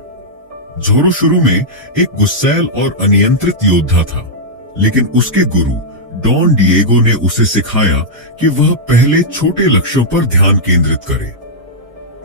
ज़ोरो शुरू में एक गुस्सैल और अनियंत्रित योद्धा था, लेकिन उसके गुरु डॉन डिएगो ने उसे सिखाया कि वह पहले छोटे लक्ष्यों पर ध्यान केंद्रित करे।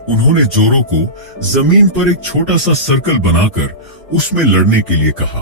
उन्होंने ज़ोरो को जमीन पर एक छोटा सा सर्कल बनाकर उसमें लड़ने के लिए कहा,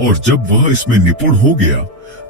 और जब वह इसमें निपुण हो गया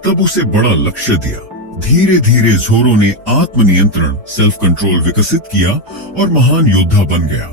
तब उसे बड़ा लक्ष्य दिया। धीरे धीरे ज़ोरो ने आत्मनियंत्रण, सेल्फ कंट्रोल विकसित किया और महान योद्धा बन गया।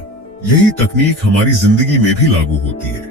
यही तकनीक हमारी जिंदगी में भी लागू होती है।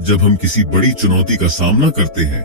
जब हम किसी बड़ी चुनौती का सामना करते हैं,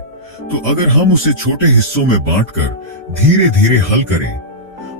तो अगर हम उसे छोटे हिस्सों में बांटकर धीरे धीरे हल करें,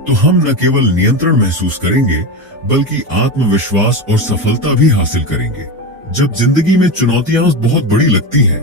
तो हम न केवल नियंत्रण महसूस करेंगे, बल्कि आत्मविश्वास और सफलता भी हासिल करेंगे। जब जिंदगी में चुनौतियां बहुत बड़ी लगती हैं,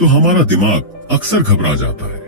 तो हमारा दिमाग अक्सर घबरा जाता है।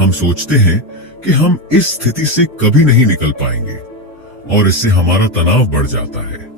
हम सोचते हैं कि हम इस स्थिति से कभी नहीं निकल पाएंगे और इससे हमारा तनाव बढ़ जाता है।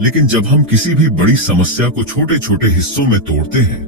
लेकिन जब हम किसी भी बड़ी समस्या को छोटे छोटे हिस्सों में तोड़ते हैं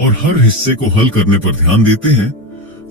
और हर हिस्से को हल करने पर ध्यान देते हैं,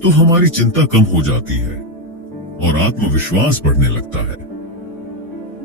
तो हमारी चिंता कम हो जाती है और आत्मविश्वास बढ़ने लगता है।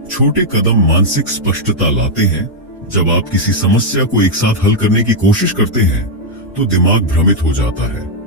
छोटे कदम मानसिक स्पष्टता लाते हैं। जब आप किसी समस्या को एक साथ हल करने की कोशिश करते हैं, तो दिमाग भ्रमित हो जाता है।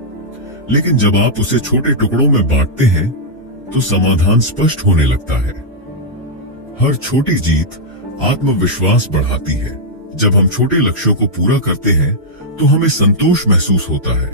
लेकिन जब आप उसे छोटे टुकड़ों में बांटते हैं, तो समाधान स्पष्ट होने लगता है। हर छोटी जीत आत्मविश्वास बढ़ाती है। जब हम छोटे लक्ष्यों को पूरा करते हैं, तो हमें संतोष महसूस होता है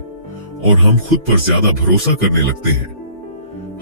और हम खुद पर ज्यादा भरोसा करने लगते हैं।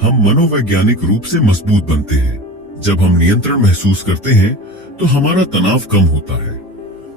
हम मनोवैज्ञानिक रूप से मजबूत बनते हैं। जब हम नियंत्रण महसूस करते हैं, तो हमारा तनाव कम होता है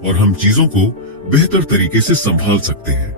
और हम चीजों को बेहतर तरीके से संभाल सकते हैं।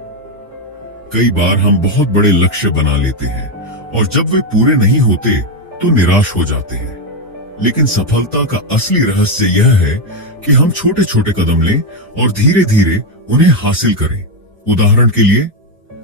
कई बार हम बहुत बड़े लक्ष्य बना लेते हैं और जब वे पूरे नहीं होते, तो निराश हो जाते हैं। लेकिन सफलता का असली रहस्य यह है कि हम छोटे छोटे कदम लें और धीरे धीरे उन्हें हासिल करें। उदाहरण के लिए,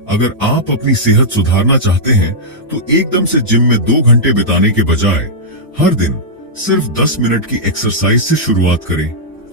अगर आप अपनी सेहत सुधारना चाहते हैं, तो एकदम से जिम में 2 घंटे बिताने के बजाय हर दिन सिर्फ 10 मिनट की एक्सरसाइज से शुरुआत करें।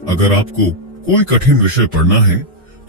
अगर आपको कोई कठिन विषय पढ़ना है,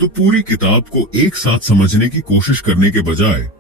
तो पूरी किताब को एक साथ समझने की कोशिश करने के बजाय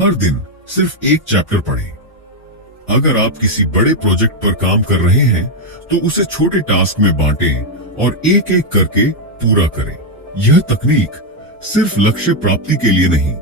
हर दिन सिर्फ एक चैप्टर पढ़ें। अगर आप किसी बड़े प्रोजेक्ट पर काम कर रहे हैं, तो उसे छोटे टास्क में बांटें और एक एक करके पूरा करें। यह तकनीक सिर्फ लक्ष्य प्राप्ति के लिए नहीं,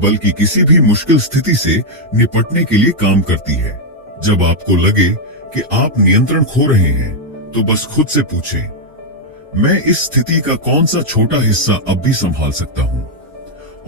बल्कि किसी भी मुश्किल स्थिति से निपटने के लिए काम करती है। जब आपको लगे कि आप नियंत्रण खो रहे हैं, तो बस खुद से पूछें, मैं इस स्थिति का कौन सा छोटा हिस्सा अब भी संभाल सकता हूं,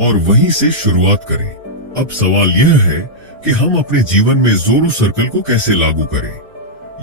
और वहीं से शुरुआत करें। अब सवाल यह है कि हम अपने जीवन में ज़ोरो सर्कल को कैसे लागू करें।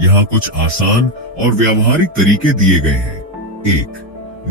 यहाँ कुछ आसान और व्यावहारिक तरीके दिए गए हैं। 1.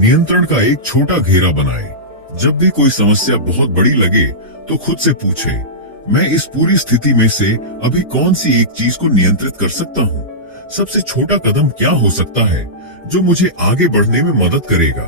नियंत्रण का एक छोटा घेरा बनाएं। जब भी कोई समस्या बहुत बड़ी लगे, तो खुद से पूछें, मैं इस पूरी स्थिति में से अभी कौन सी एक चीज को नियंत्रित कर सकता हूँ। सबसे छोटा कदम क्या हो सकता है जो मुझे आगे बढ़ने में मदद करेगा।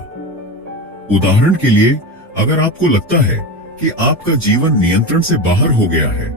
उदाहरण के लिए, अगर आपको लगता है कि आपका जीवन नियंत्रण से बाहर हो गया है,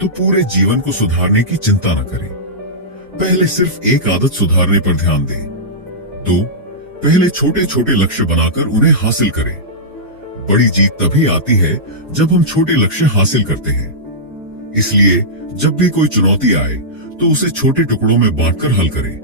तो पूरे जीवन को सुधारने की चिंता न करें। पहले सिर्फ एक आदत सुधारने पर ध्यान दें। 2. पहले छोटे छोटे लक्ष्य बनाकर उन्हें हासिल करें। बड़ी जीत तभी आती है जब हम छोटे लक्ष्य हासिल करते हैं। इसलिए जब भी कोई चुनौती आए, तो उसे छोटे टुकड़ों में बांटकर हल करें।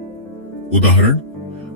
उदाहरण,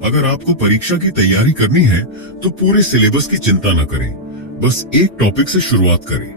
अगर आपको परीक्षा की तैयारी करनी है, तो पूरे सिलेबस की चिंता न करें, बस एक टॉपिक से शुरुआत करें।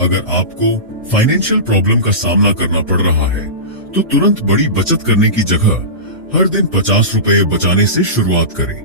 अगर आपको फाइनेंशियल प्रॉब्लम का सामना करना पड़ रहा है, तो तुरंत बड़ी बचत करने की जगह हर दिन 50 रुपए बचाने से शुरुआत करें।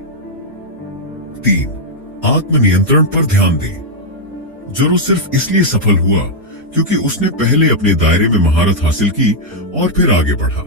3. आत्मनियंत्रण पर ध्यान दें। जोरो सिर्फ इसलिए सफल हुआ क्योंकि उसने पहले अपने दायरे में महारत हासिल की और फिर आगे बढ़ा।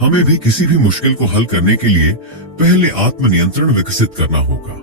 हमें भी किसी भी मुश्किल को हल करने के लिए पहले आत्मनियंत्रण विकसित करना होगा।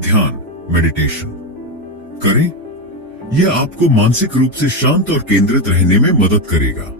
ध्यान, मेडिटेशन करें। यह आपको मानसिक रूप से शांत और केंद्रित रहने में मदद करेगा।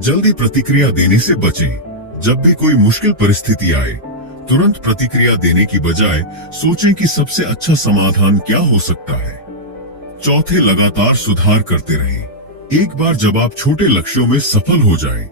जल्दी प्रतिक्रिया देने से बचें। जब भी कोई मुश्किल परिस्थिति आए, तुरंत प्रतिक्रिया देने की बजाय सोचें कि सबसे अच्छा समाधान क्या हो सकता है। 4. लगातार सुधार करते रहें। एक बार जब आप छोटे लक्ष्यों में सफल हो जाएं,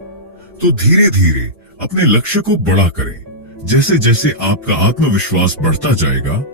तो धीरे धीरे अपने लक्ष्य को बड़ा करें। जैसे जैसे आपका आत्मविश्वास बढ़ता जाएगा,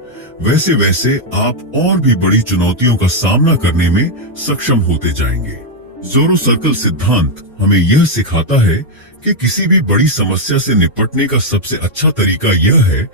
वैसे वैसे आप और भी बड़ी चुनौतियों का सामना करने में सक्षम होते जाएंगे। ज़ोरो सर्कल सिद्धांत हमें यह सिखाता है कि किसी भी बड़ी समस्या से निपटने का सबसे अच्छा तरीका यह है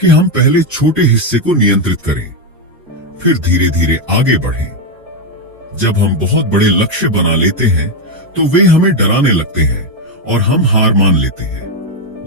कि हम पहले छोटे हिस्से को नियंत्रित करें, फिर धीरे धीरे आगे बढ़ें। जब हम बहुत बड़े लक्ष्य बना लेते हैं, तो वे हमें डराने लगते हैं और हम हार मान लेते हैं।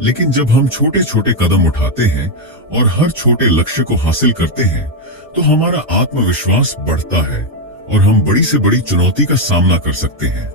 लेकिन जब हम छोटे छोटे कदम उठाते हैं और हर छोटे लक्ष्य को हासिल करते हैं, तो हमारा आत्मविश्वास बढ़ता है और हम बड़ी से बड़ी चुनौती का सामना कर सकते हैं।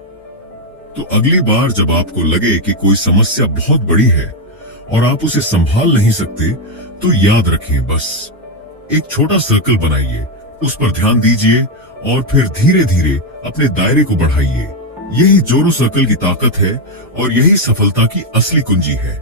तो अगली बार जब आपको लगे कि कोई समस्या बहुत बड़ी है और आप उसे संभाल नहीं सकते, तो याद रखें, बस एक छोटा सर्कल बनाइए, उस पर ध्यान दीजिए और फिर धीरे धीरे अपने दायरे को बढ़ाइए। यही जोरो सर्कल की ताकत है और यही सफलता की असली कुंजी है।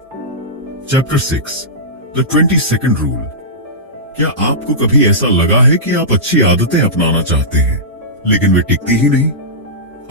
Chapter 6, the 20 second rule. क्या आपको कभी ऐसा लगा है कि आप अच्छी आदतें अपनाना चाहते हैं लेकिन वे टिकती ही नहीं?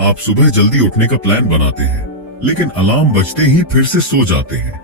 आप सुबह जल्दी उठने का प्लान बनाते हैं लेकिन अलार्म बजते ही फिर से सो जाते हैं।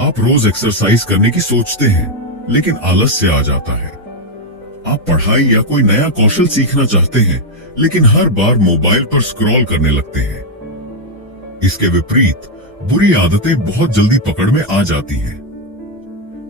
आप रोज एक्सरसाइज करने की सोचते हैं लेकिन आलस्य आ जाता है। आप पढ़ाई या कोई नया कौशल सीखना चाहते हैं लेकिन हर बार मोबाइल पर स्क्रॉल करने लगते हैं। इसके विपरीत बुरी आदतें बहुत जल्दी पकड़ में आ जाती हैं।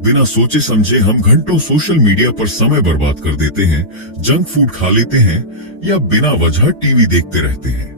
बिना सोचे समझे हम घंटों सोशल मीडिया पर समय बर्बाद कर देते हैं, जंक फूड खा लेते हैं या बिना वजह टीवी देखते रहते हैं।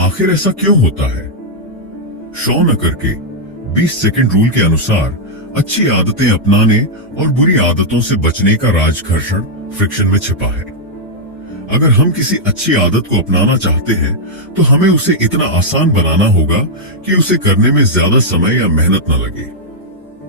आखिर ऐसा क्यों होता है? शॉ नकर के 20 सेकंड रूल के अनुसार अच्छी आदतें अपनाने और बुरी आदतों से बचने का राज घर्षण, फ्रिक्शन में छिपा है। अगर हम किसी अच्छी आदत को अपनाना चाहते हैं तो हमें उसे इतना आसान बनाना होगा कि उसे करने में ज्यादा समय या मेहनत न लगे।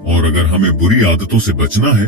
और अगर हमें बुरी आदतों से बचना है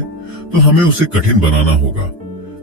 तो हमें उसे कठिन बनाना होगा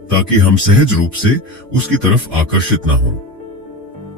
ताकि हम सहज रूप से उसकी तरफ आकर्षित न हों।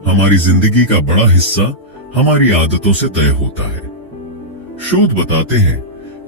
हमारी जिंदगी का बड़ा हिस्सा हमारी आदतों से तय होता है। शोध बताते हैं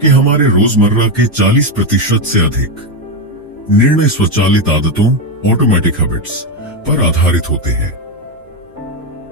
कि हमारे रोजमर्रा के 40% से अधिक निर्णय स्वचालित आदतों, ऑटोमेटिक हैबिट्स पर आधारित होते हैं।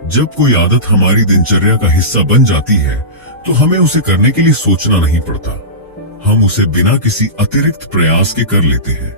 जब कोई आदत हमारी दिनचर्या का हिस्सा बन जाती है तो हमें उसे करने के लिए सोचना नहीं पड़ता। हम उसे बिना किसी अतिरिक्त प्रयास के कर लेते हैं।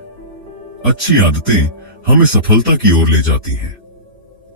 अच्छी आदतें हमें सफलता की ओर ले जाती हैं।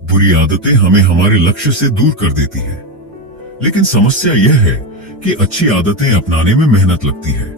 बुरी आदतें हमें हमारे लक्ष्य से दूर कर देती हैं। लेकिन समस्या यह है कि अच्छी आदतें अपनाने में मेहनत लगती है,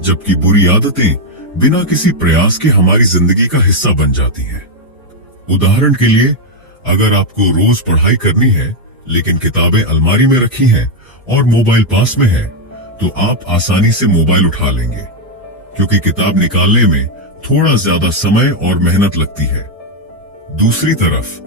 जबकि बुरी आदतें बिना किसी प्रयास के हमारी जिंदगी का हिस्सा बन जाती हैं। उदाहरण के लिए, अगर आपको रोज पढ़ाई करनी है लेकिन किताबें अलमारी में रखी हैं और मोबाइल पास में है, तो आप आसानी से मोबाइल उठा लेंगे क्योंकि किताब निकालने में थोड़ा ज्यादा समय और मेहनत लगती है। दूसरी तरफ,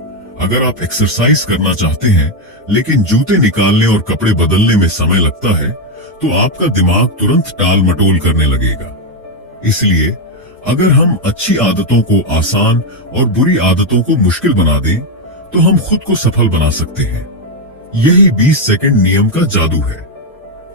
अगर आप एक्सरसाइज करना चाहते हैं लेकिन जूते निकालने और कपड़े बदलने में समय लगता है, तो आपका दिमाग तुरंत टाल मटोल करने लगेगा। इसलिए अगर हम अच्छी आदतों को आसान और बुरी आदतों को मुश्किल बना दें, तो हम खुद को सफल बना सकते हैं। यही 20 सेकंड नियम का जादू है।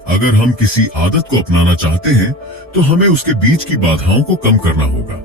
अगर हम किसी आदत को अपनाना चाहते हैं तो हमें उसके बीच की बाधाओं को कम करना होगा।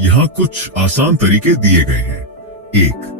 यहाँ कुछ आसान तरीके दिए गए हैं। 1,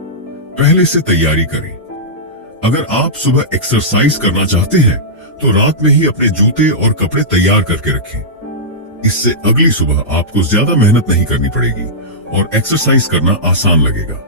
पहले से तैयारी करें। अगर आप सुबह एक्सरसाइज करना चाहते हैं तो रात में ही अपने जूते और कपड़े तैयार करके रखें। इससे अगली सुबह आपको ज्यादा मेहनत नहीं करनी पड़ेगी और एक्सरसाइज करना आसान लगेगा।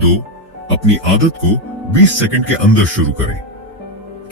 2, अपनी आदत को 20 सेकंड के अंदर शुरू करें।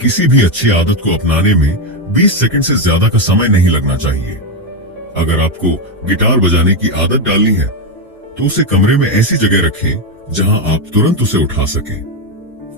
किसी भी अच्छी आदत को अपनाने में 20 सेकंड से ज्यादा का समय नहीं लगना चाहिए। अगर आपको गिटार बजाने की आदत डालनी है तो उसे कमरे में ऐसी जगह रखें जहां आप तुरंत उसे उठा सकें।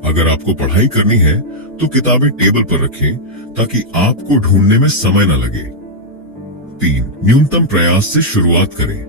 अगर आपको पढ़ाई करनी है तो किताबें टेबल पर रखें ताकि आपको ढूंढने में समय न लगे। 3, न्यूनतम प्रयास से शुरुआत करें।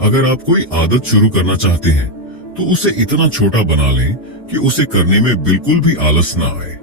अगर आप कोई आदत शुरू करना चाहते हैं तो उसे इतना छोटा बना लें कि उसे करने में बिल्कुल भी आलस ना आए।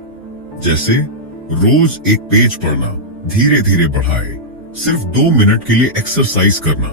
जैसे रोज एक पेज पढ़ना, धीरे धीरे बढ़ाए, सिर्फ 2 मिनट के लिए एक्सरसाइज करना,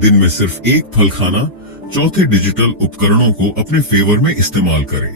दिन में सिर्फ एक फल खाना, चौथे डिजिटल उपकरणों को अपने फेवर में इस्तेमाल करें।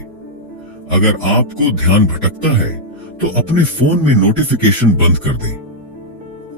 अगर आपको ध्यान भटकता है तो अपने फोन में नोटिफिकेशन बंद कर दें।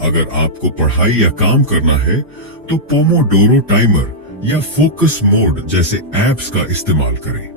अगर आपको पढ़ाई या काम करना है तो पोमोडोरो टाइमर या फोकस मोड जैसे ऐप्स का इस्तेमाल करें।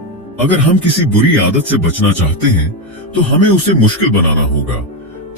अगर हम किसी बुरी आदत से बचना चाहते हैं तो हमें उसे मुश्किल बनाना होगा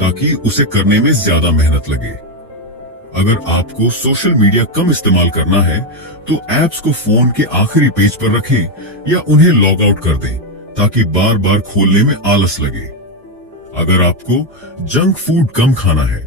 ताकि उसे करने में ज्यादा मेहनत लगे। अगर आपको सोशल मीडिया कम इस्तेमाल करना है तो ऐप्स को फोन के आखिरी पेज पर रखें या उन्हें लॉग आउट कर दें ताकि बार बार खोलने में आलस लगे। अगर आपको जंक फूड कम खाना है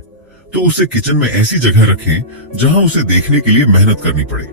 तो उसे किचन में ऐसी जगह रखें जहां उसे देखने के लिए मेहनत करनी पड़े।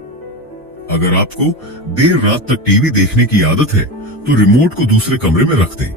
अगर आपको देर रात तक टीवी देखने की आदत है तो रिमोट को दूसरे कमरे में रख दें।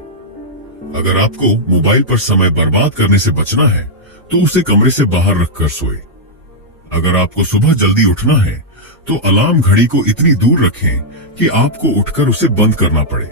अगर आपको मोबाइल पर समय बर्बाद करने से बचना है तो उसे कमरे से बाहर रखकर सोए। अगर आपको सुबह जल्दी उठना है तो अलार्म घड़ी को इतनी दूर रखें कि आपको उठकर उसे बंद करना पड़े।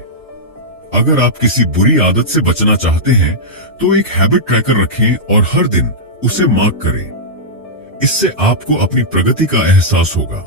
अगर आप किसी बुरी आदत से बचना चाहते हैं तो एक हैबिट ट्रैकर रखें और हर दिन उसे मार्क करें। इससे आपको अपनी प्रगति का एहसास होगा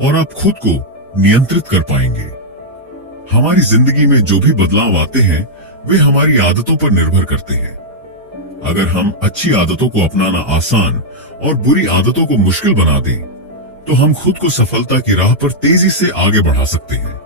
और आप खुद को नियंत्रित कर पाएंगे। हमारी जिंदगी में जो भी बदलाव आते हैं वे हमारी आदतों पर निर्भर करते हैं। अगर हम अच्छी आदतों को अपनाना आसान और बुरी आदतों को मुश्किल बना दें, तो हम खुद को सफलता की राह पर तेजी से आगे बढ़ा सकते हैं।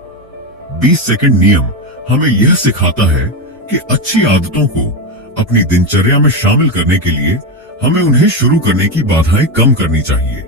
20 सेकंड नियम हमें यह सिखाता है कि अच्छी आदतों को अपनी दिनचर्या में शामिल करने के लिए हमें उन्हें शुरू करने की बाधाएं कम करनी चाहिए।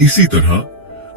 इसी तरह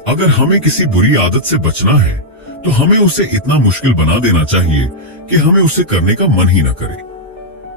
अगर हमें किसी बुरी आदत से बचना है, तो हमें उसे इतना मुश्किल बना देना चाहिए कि हमें उसे करने का मन ही न करे।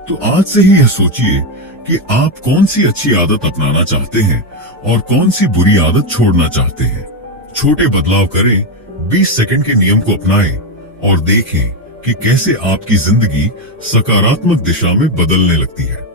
तो आज से ही यह सोचिए कि आप कौन सी अच्छी आदत अपनाना चाहते हैं और कौन सी बुरी आदत छोड़ना चाहते हैं। छोटे बदलाव करें, 20 सेकंड के नियम को अपनाएं और देखें कि कैसे आपकी जिंदगी सकारात्मक दिशा में बदलने लगती है।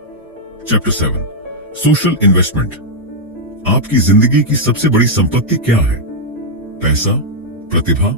Chapter 7, social investment. आपकी जिंदगी की सबसे बड़ी संपत्ति क्या है? पैसा, प्रतिभा,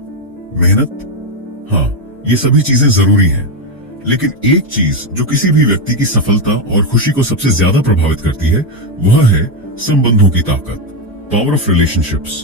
मेहनत? हाँ, ये सभी चीजें जरूरी हैं, लेकिन एक चीज जो किसी भी व्यक्ति की सफलता और खुशी को सबसे ज्यादा प्रभावित करती है, वह है संबंधों की ताकत, पावर ऑफ रिलेशनशिप्स।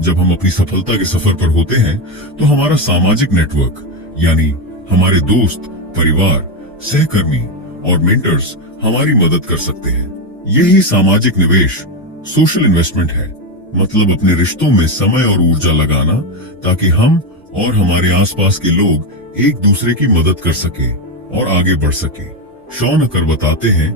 जब हम अपनी सफलता के सफर पर होते हैं, तो हमारा सामाजिक नेटवर्क यानी हमारे दोस्त, परिवार, सहकर्मी और मेंटर्स हमारी मदद कर सकते हैं। यही सामाजिक निवेश, सोशल इन्वेस्टमेंट है। मतलब अपने रिश्तों में समय और ऊर्जा लगाना ताकि हम और हमारे आसपास के लोग एक दूसरे की मदद कर सकें और आगे बढ़ सकें। शॉन अकर बताते हैं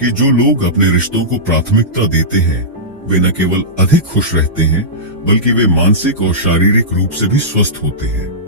कि जो लोग अपने रिश्तों को प्राथमिकता देते हैं, वे न केवल अधिक खुश रहते हैं, बल्कि वे मानसिक और शारीरिक रूप से भी स्वस्थ होते हैं।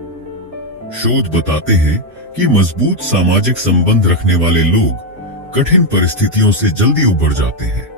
शोध बताते हैं कि मजबूत सामाजिक संबंध रखने वाले लोग कठिन परिस्थितियों से जल्दी उबर जाते हैं,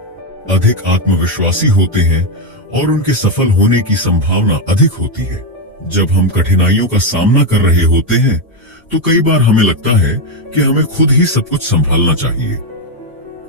अधिक आत्मविश्वासी होते हैं और उनके सफल होने की संभावना अधिक होती है। जब हम कठिनाइयों का सामना कर रहे होते हैं, तो कई बार हमें लगता है कि हमें खुद ही सब कुछ संभालना चाहिए।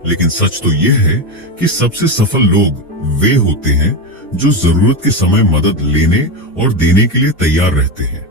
लेकिन सच तो यह है कि सबसे सफल लोग वे होते हैं जो जरूरत के समय मदद लेने और देने के लिए तैयार रहते हैं।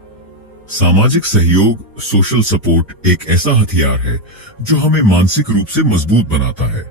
सामाजिक सहयोग, सोशल सपोर्ट एक ऐसा हथियार है जो हमें मानसिक रूप से मजबूत बनाता है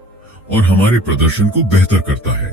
और हमारे प्रदर्शन को बेहतर करता है।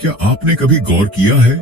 क्या आपने कभी गौर किया है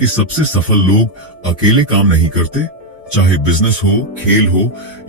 कि सबसे सफल लोग अकेले काम नहीं करते? चाहे बिजनेस हो, खेल हो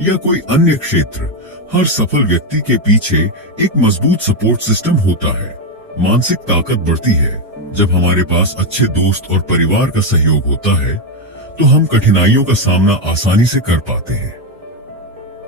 या कोई अन्य क्षेत्र, हर सफल व्यक्ति के पीछे एक मजबूत सपोर्ट सिस्टम होता है। मानसिक ताकत बढ़ती है जब हमारे पास अच्छे दोस्त और परिवार का सहयोग होता है, तो हम कठिनाइयों का सामना आसानी से कर पाते हैं।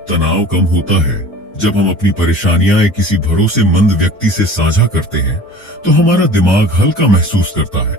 तनाव कम होता है जब हम अपनी परेशानियां किसी भरोसेमंद व्यक्ति से साझा करते हैं, तो हमारा दिमाग हल्का महसूस करता है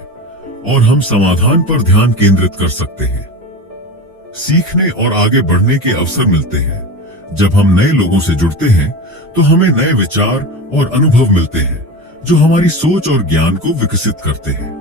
और हम समाधान पर ध्यान केंद्रित कर सकते हैं। सीखने और आगे बढ़ने के अवसर मिलते हैं। जब हम नए लोगों से जुड़ते हैं, तो हमें नए विचार और अनुभव मिलते हैं जो हमारी सोच और ज्ञान को विकसित करते हैं।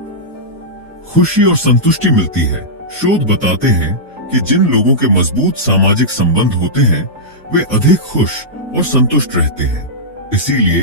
खुशी और संतुष्टि मिलती है। शोध बताते हैं कि जिन लोगों के मजबूत सामाजिक संबंध होते हैं, वे अधिक खुश और संतुष्ट रहते हैं। इसीलिए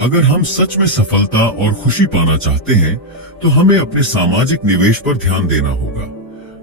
अगर हम सच में सफलता और खुशी पाना चाहते हैं, तो हमें अपने सामाजिक निवेश पर ध्यान देना होगा,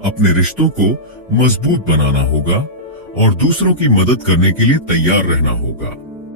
अपने रिश्तों को मजबूत बनाना होगा और दूसरों की मदद करने के लिए तैयार रहना होगा।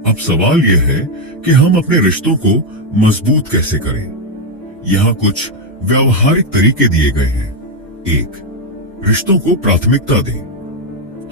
अब सवाल यह है कि हम अपने रिश्तों को मजबूत कैसे करें? यहाँ कुछ व्यावहारिक तरीके दिए गए हैं। 1. रिश्तों को प्राथमिकता दें।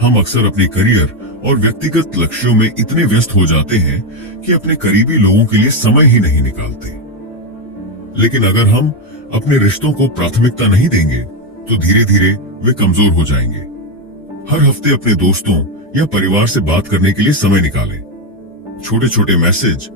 हम अक्सर अपने करियर और व्यक्तिगत लक्ष्यों में इतने व्यस्त हो जाते हैं कि अपने करीबी लोगों के लिए समय ही नहीं निकालते। लेकिन अगर हम अपने रिश्तों को प्राथमिकता नहीं देंगे, तो धीरे धीरे वे कमजोर हो जाएंगे। हर हफ्ते अपने दोस्तों या परिवार से बात करने के लिए समय निकालें। छोटे छोटे मैसेज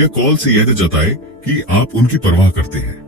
या कॉल से यह जताएं कि आप उनकी परवाह करते हैं।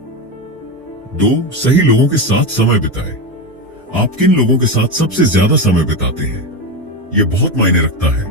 2. सही लोगों के साथ समय बिताएं। आप किन लोगों के साथ सबसे ज्यादा समय बिताते हैं, ये बहुत मायने रखता है।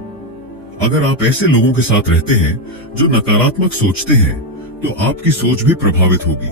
अगर आप ऐसे लोगों के साथ रहते हैं जो नकारात्मक सोचते हैं, तो आपकी सोच भी प्रभावित होगी।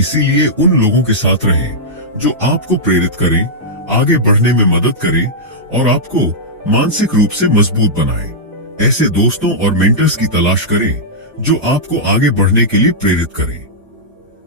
इसीलिए उन लोगों के साथ रहें जो आपको प्रेरित करें, आगे बढ़ने में मदद करें और आपको मानसिक रूप से मजबूत बनाएं। ऐसे दोस्तों और मेंटर्स की तलाश करें जो आपको आगे बढ़ने के लिए प्रेरित करें।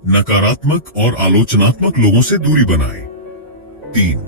नकारात्मक और आलोचनात्मक लोगों से दूरी बनाएं। 3.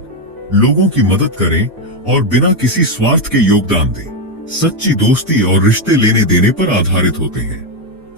लोगों की मदद करें और बिना किसी स्वार्थ के योगदान दें। सच्ची दोस्ती और रिश्ते लेने देने पर आधारित होते हैं।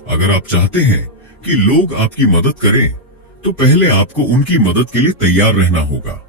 अगर आप चाहते हैं कि लोग आपकी मदद करें, तो पहले आपको उनकी मदद के लिए तैयार रहना होगा।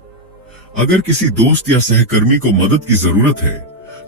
अगर किसी दोस्त या सहकर्मी को मदद की जरूरत है,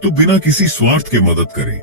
तो बिना किसी स्वार्थ के मदद करें।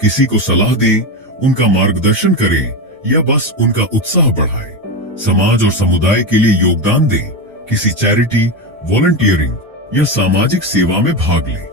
किसी को सलाह दें, उनका मार्गदर्शन करें या बस उनका उत्साह बढ़ाएं। समाज और समुदाय के लिए योगदान दें, किसी चैरिटी, वॉलंटियरिंग या सामाजिक सेवा में भाग लें।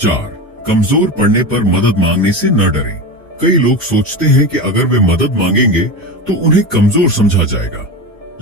4. कमजोर पड़ने पर मदद मांगने से न डरें। कई लोग सोचते हैं कि अगर वे मदद मांगेंगे तो उन्हें कमजोर समझा जाएगा,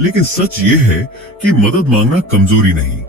लेकिन सच ये है कि मदद मांगना कमजोरी नहीं,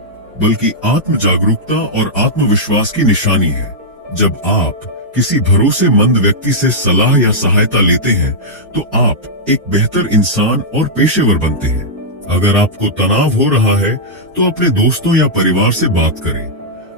बल्कि आत्म जागरूकता और आत्मविश्वास की निशानी है। जब आप किसी भरोसेमंद व्यक्ति से सलाह या सहायता लेते हैं, तो आप एक बेहतर इंसान और पेशेवर बनते हैं। अगर आपको तनाव हो रहा है, तो अपने दोस्तों या परिवार से बात करें।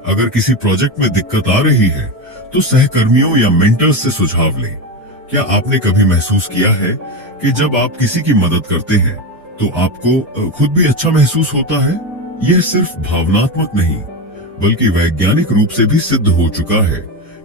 अगर किसी प्रोजेक्ट में दिक्कत आ रही है, तो सहकर्मियों या मेंटर्स से सुझाव लें। क्या आपने कभी महसूस किया है कि जब आप किसी की मदद करते हैं, तो आपको खुद भी अच्छा महसूस होता है? यह सिर्फ भावनात्मक नहीं, बल्कि वैज्ञानिक रूप से भी सिद्ध हो चुका है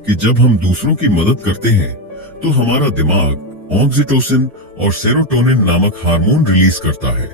कि जब हम दूसरों की मदद करते हैं, तो हमारा दिमाग ऑक्सीटोसिन और सेरोटोनिन नामक हार्मोन रिलीज करता है,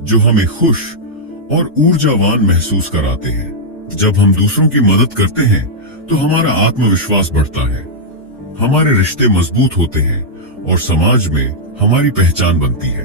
जो हमें खुश और ऊर्जावान महसूस कराते हैं। जब हम दूसरों की मदद करते हैं, तो हमारा आत्मविश्वास बढ़ता है, हमारे रिश्ते मजबूत होते हैं और समाज में हमारी पहचान बनती है।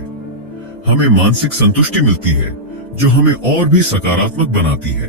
हमें मानसिक संतुष्टि मिलती है, जो हमें और भी सकारात्मक बनाती है।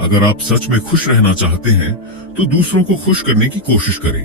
अगर आप सच में खुश रहना चाहते हैं, तो दूसरों को खुश करने की कोशिश करें।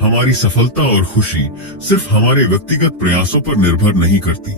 हमारी सफलता और खुशी सिर्फ हमारे व्यक्तिगत प्रयासों पर निर्भर नहीं करती,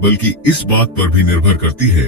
बल्कि इस बात पर भी निर्भर करती है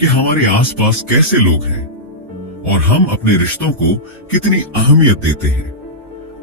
कि हमारे आसपास कैसे लोग हैं और हम अपने रिश्तों को कितनी अहमियत देते हैं।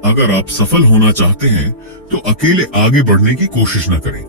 अगर आप सफल होना चाहते हैं, तो अकेले आगे बढ़ने की कोशिश न करें।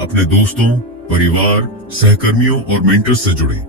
अपने दोस्तों, परिवार, सहकर्मियों और मेंटर्स से जुड़ें।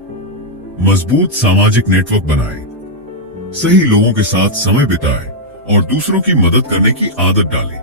मजबूत सामाजिक नेटवर्क बनाएं। सही लोगों के साथ समय बिताएं और दूसरों की मदद करने की आदत डालें।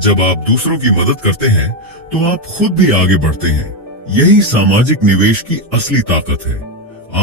जब आप दूसरों की मदद करते हैं, तो आप खुद भी आगे बढ़ते हैं। यही सामाजिक निवेश की असली ताकत है।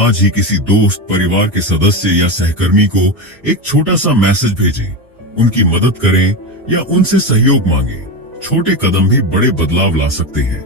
आज ही किसी दोस्त, परिवार के सदस्य या सहकर्मी को एक छोटा सा मैसेज भेजें, उनकी मदद करें या उनसे सहयोग मांगें। छोटे कदम भी बड़े बदलाव ला सकते हैं।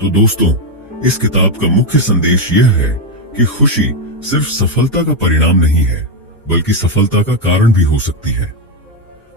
तो दोस्तों, इस किताब का मुख्य संदेश यह है कि खुशी सिर्फ सफलता का परिणाम नहीं है, बल्कि सफलता का कारण भी हो सकती है।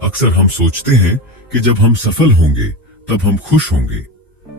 अक्सर हम सोचते हैं कि जब हम सफल होंगे, तब हम खुश होंगे,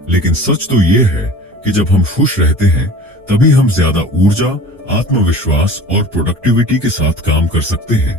लेकिन सच तो यह है कि जब हम खुश रहते हैं, तभी हम ज्यादा ऊर्जा, आत्मविश्वास और प्रोडक्टिविटी के साथ काम कर सकते हैं।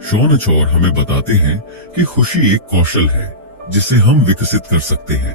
शॉन चोर हमें बताते हैं कि खुशी एक कौशल है जिसे हम विकसित कर सकते हैं।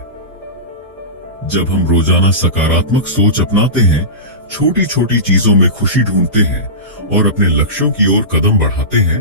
जब हम रोजाना सकारात्मक सोच अपनाते हैं, छोटी छोटी चीजों में खुशी ढूंढते हैं और अपने लक्ष्यों की ओर कदम बढ़ाते हैं,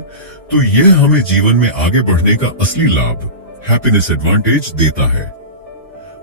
तो यह हमें जीवन में आगे बढ़ने का असली लाभ, हैप्पीनेस एडवांटेज देता है।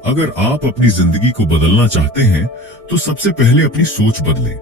अगर आप अपनी जिंदगी को बदलना चाहते हैं, तो सबसे पहले अपनी सोच बदलें,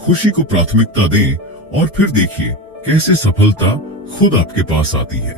खुशी को प्राथमिकता दें और फिर देखिए कैसे सफलता खुद आपके पास आती है।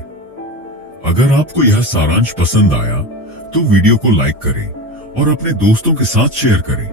अगर आपको यह सारांश पसंद आया, तो वीडियो को लाइक करें और अपने दोस्तों के साथ शेयर करें।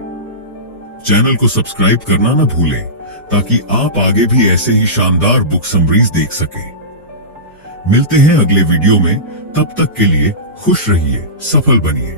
चैनल को सब्सक्राइब करना न भूलें, ताकि आप आगे भी ऐसे ही शानदार बुक समरीज देख सकें। मिलते हैं अगले वीडियो में, तब तक के लिए खुश रहिए, सफल बनिए।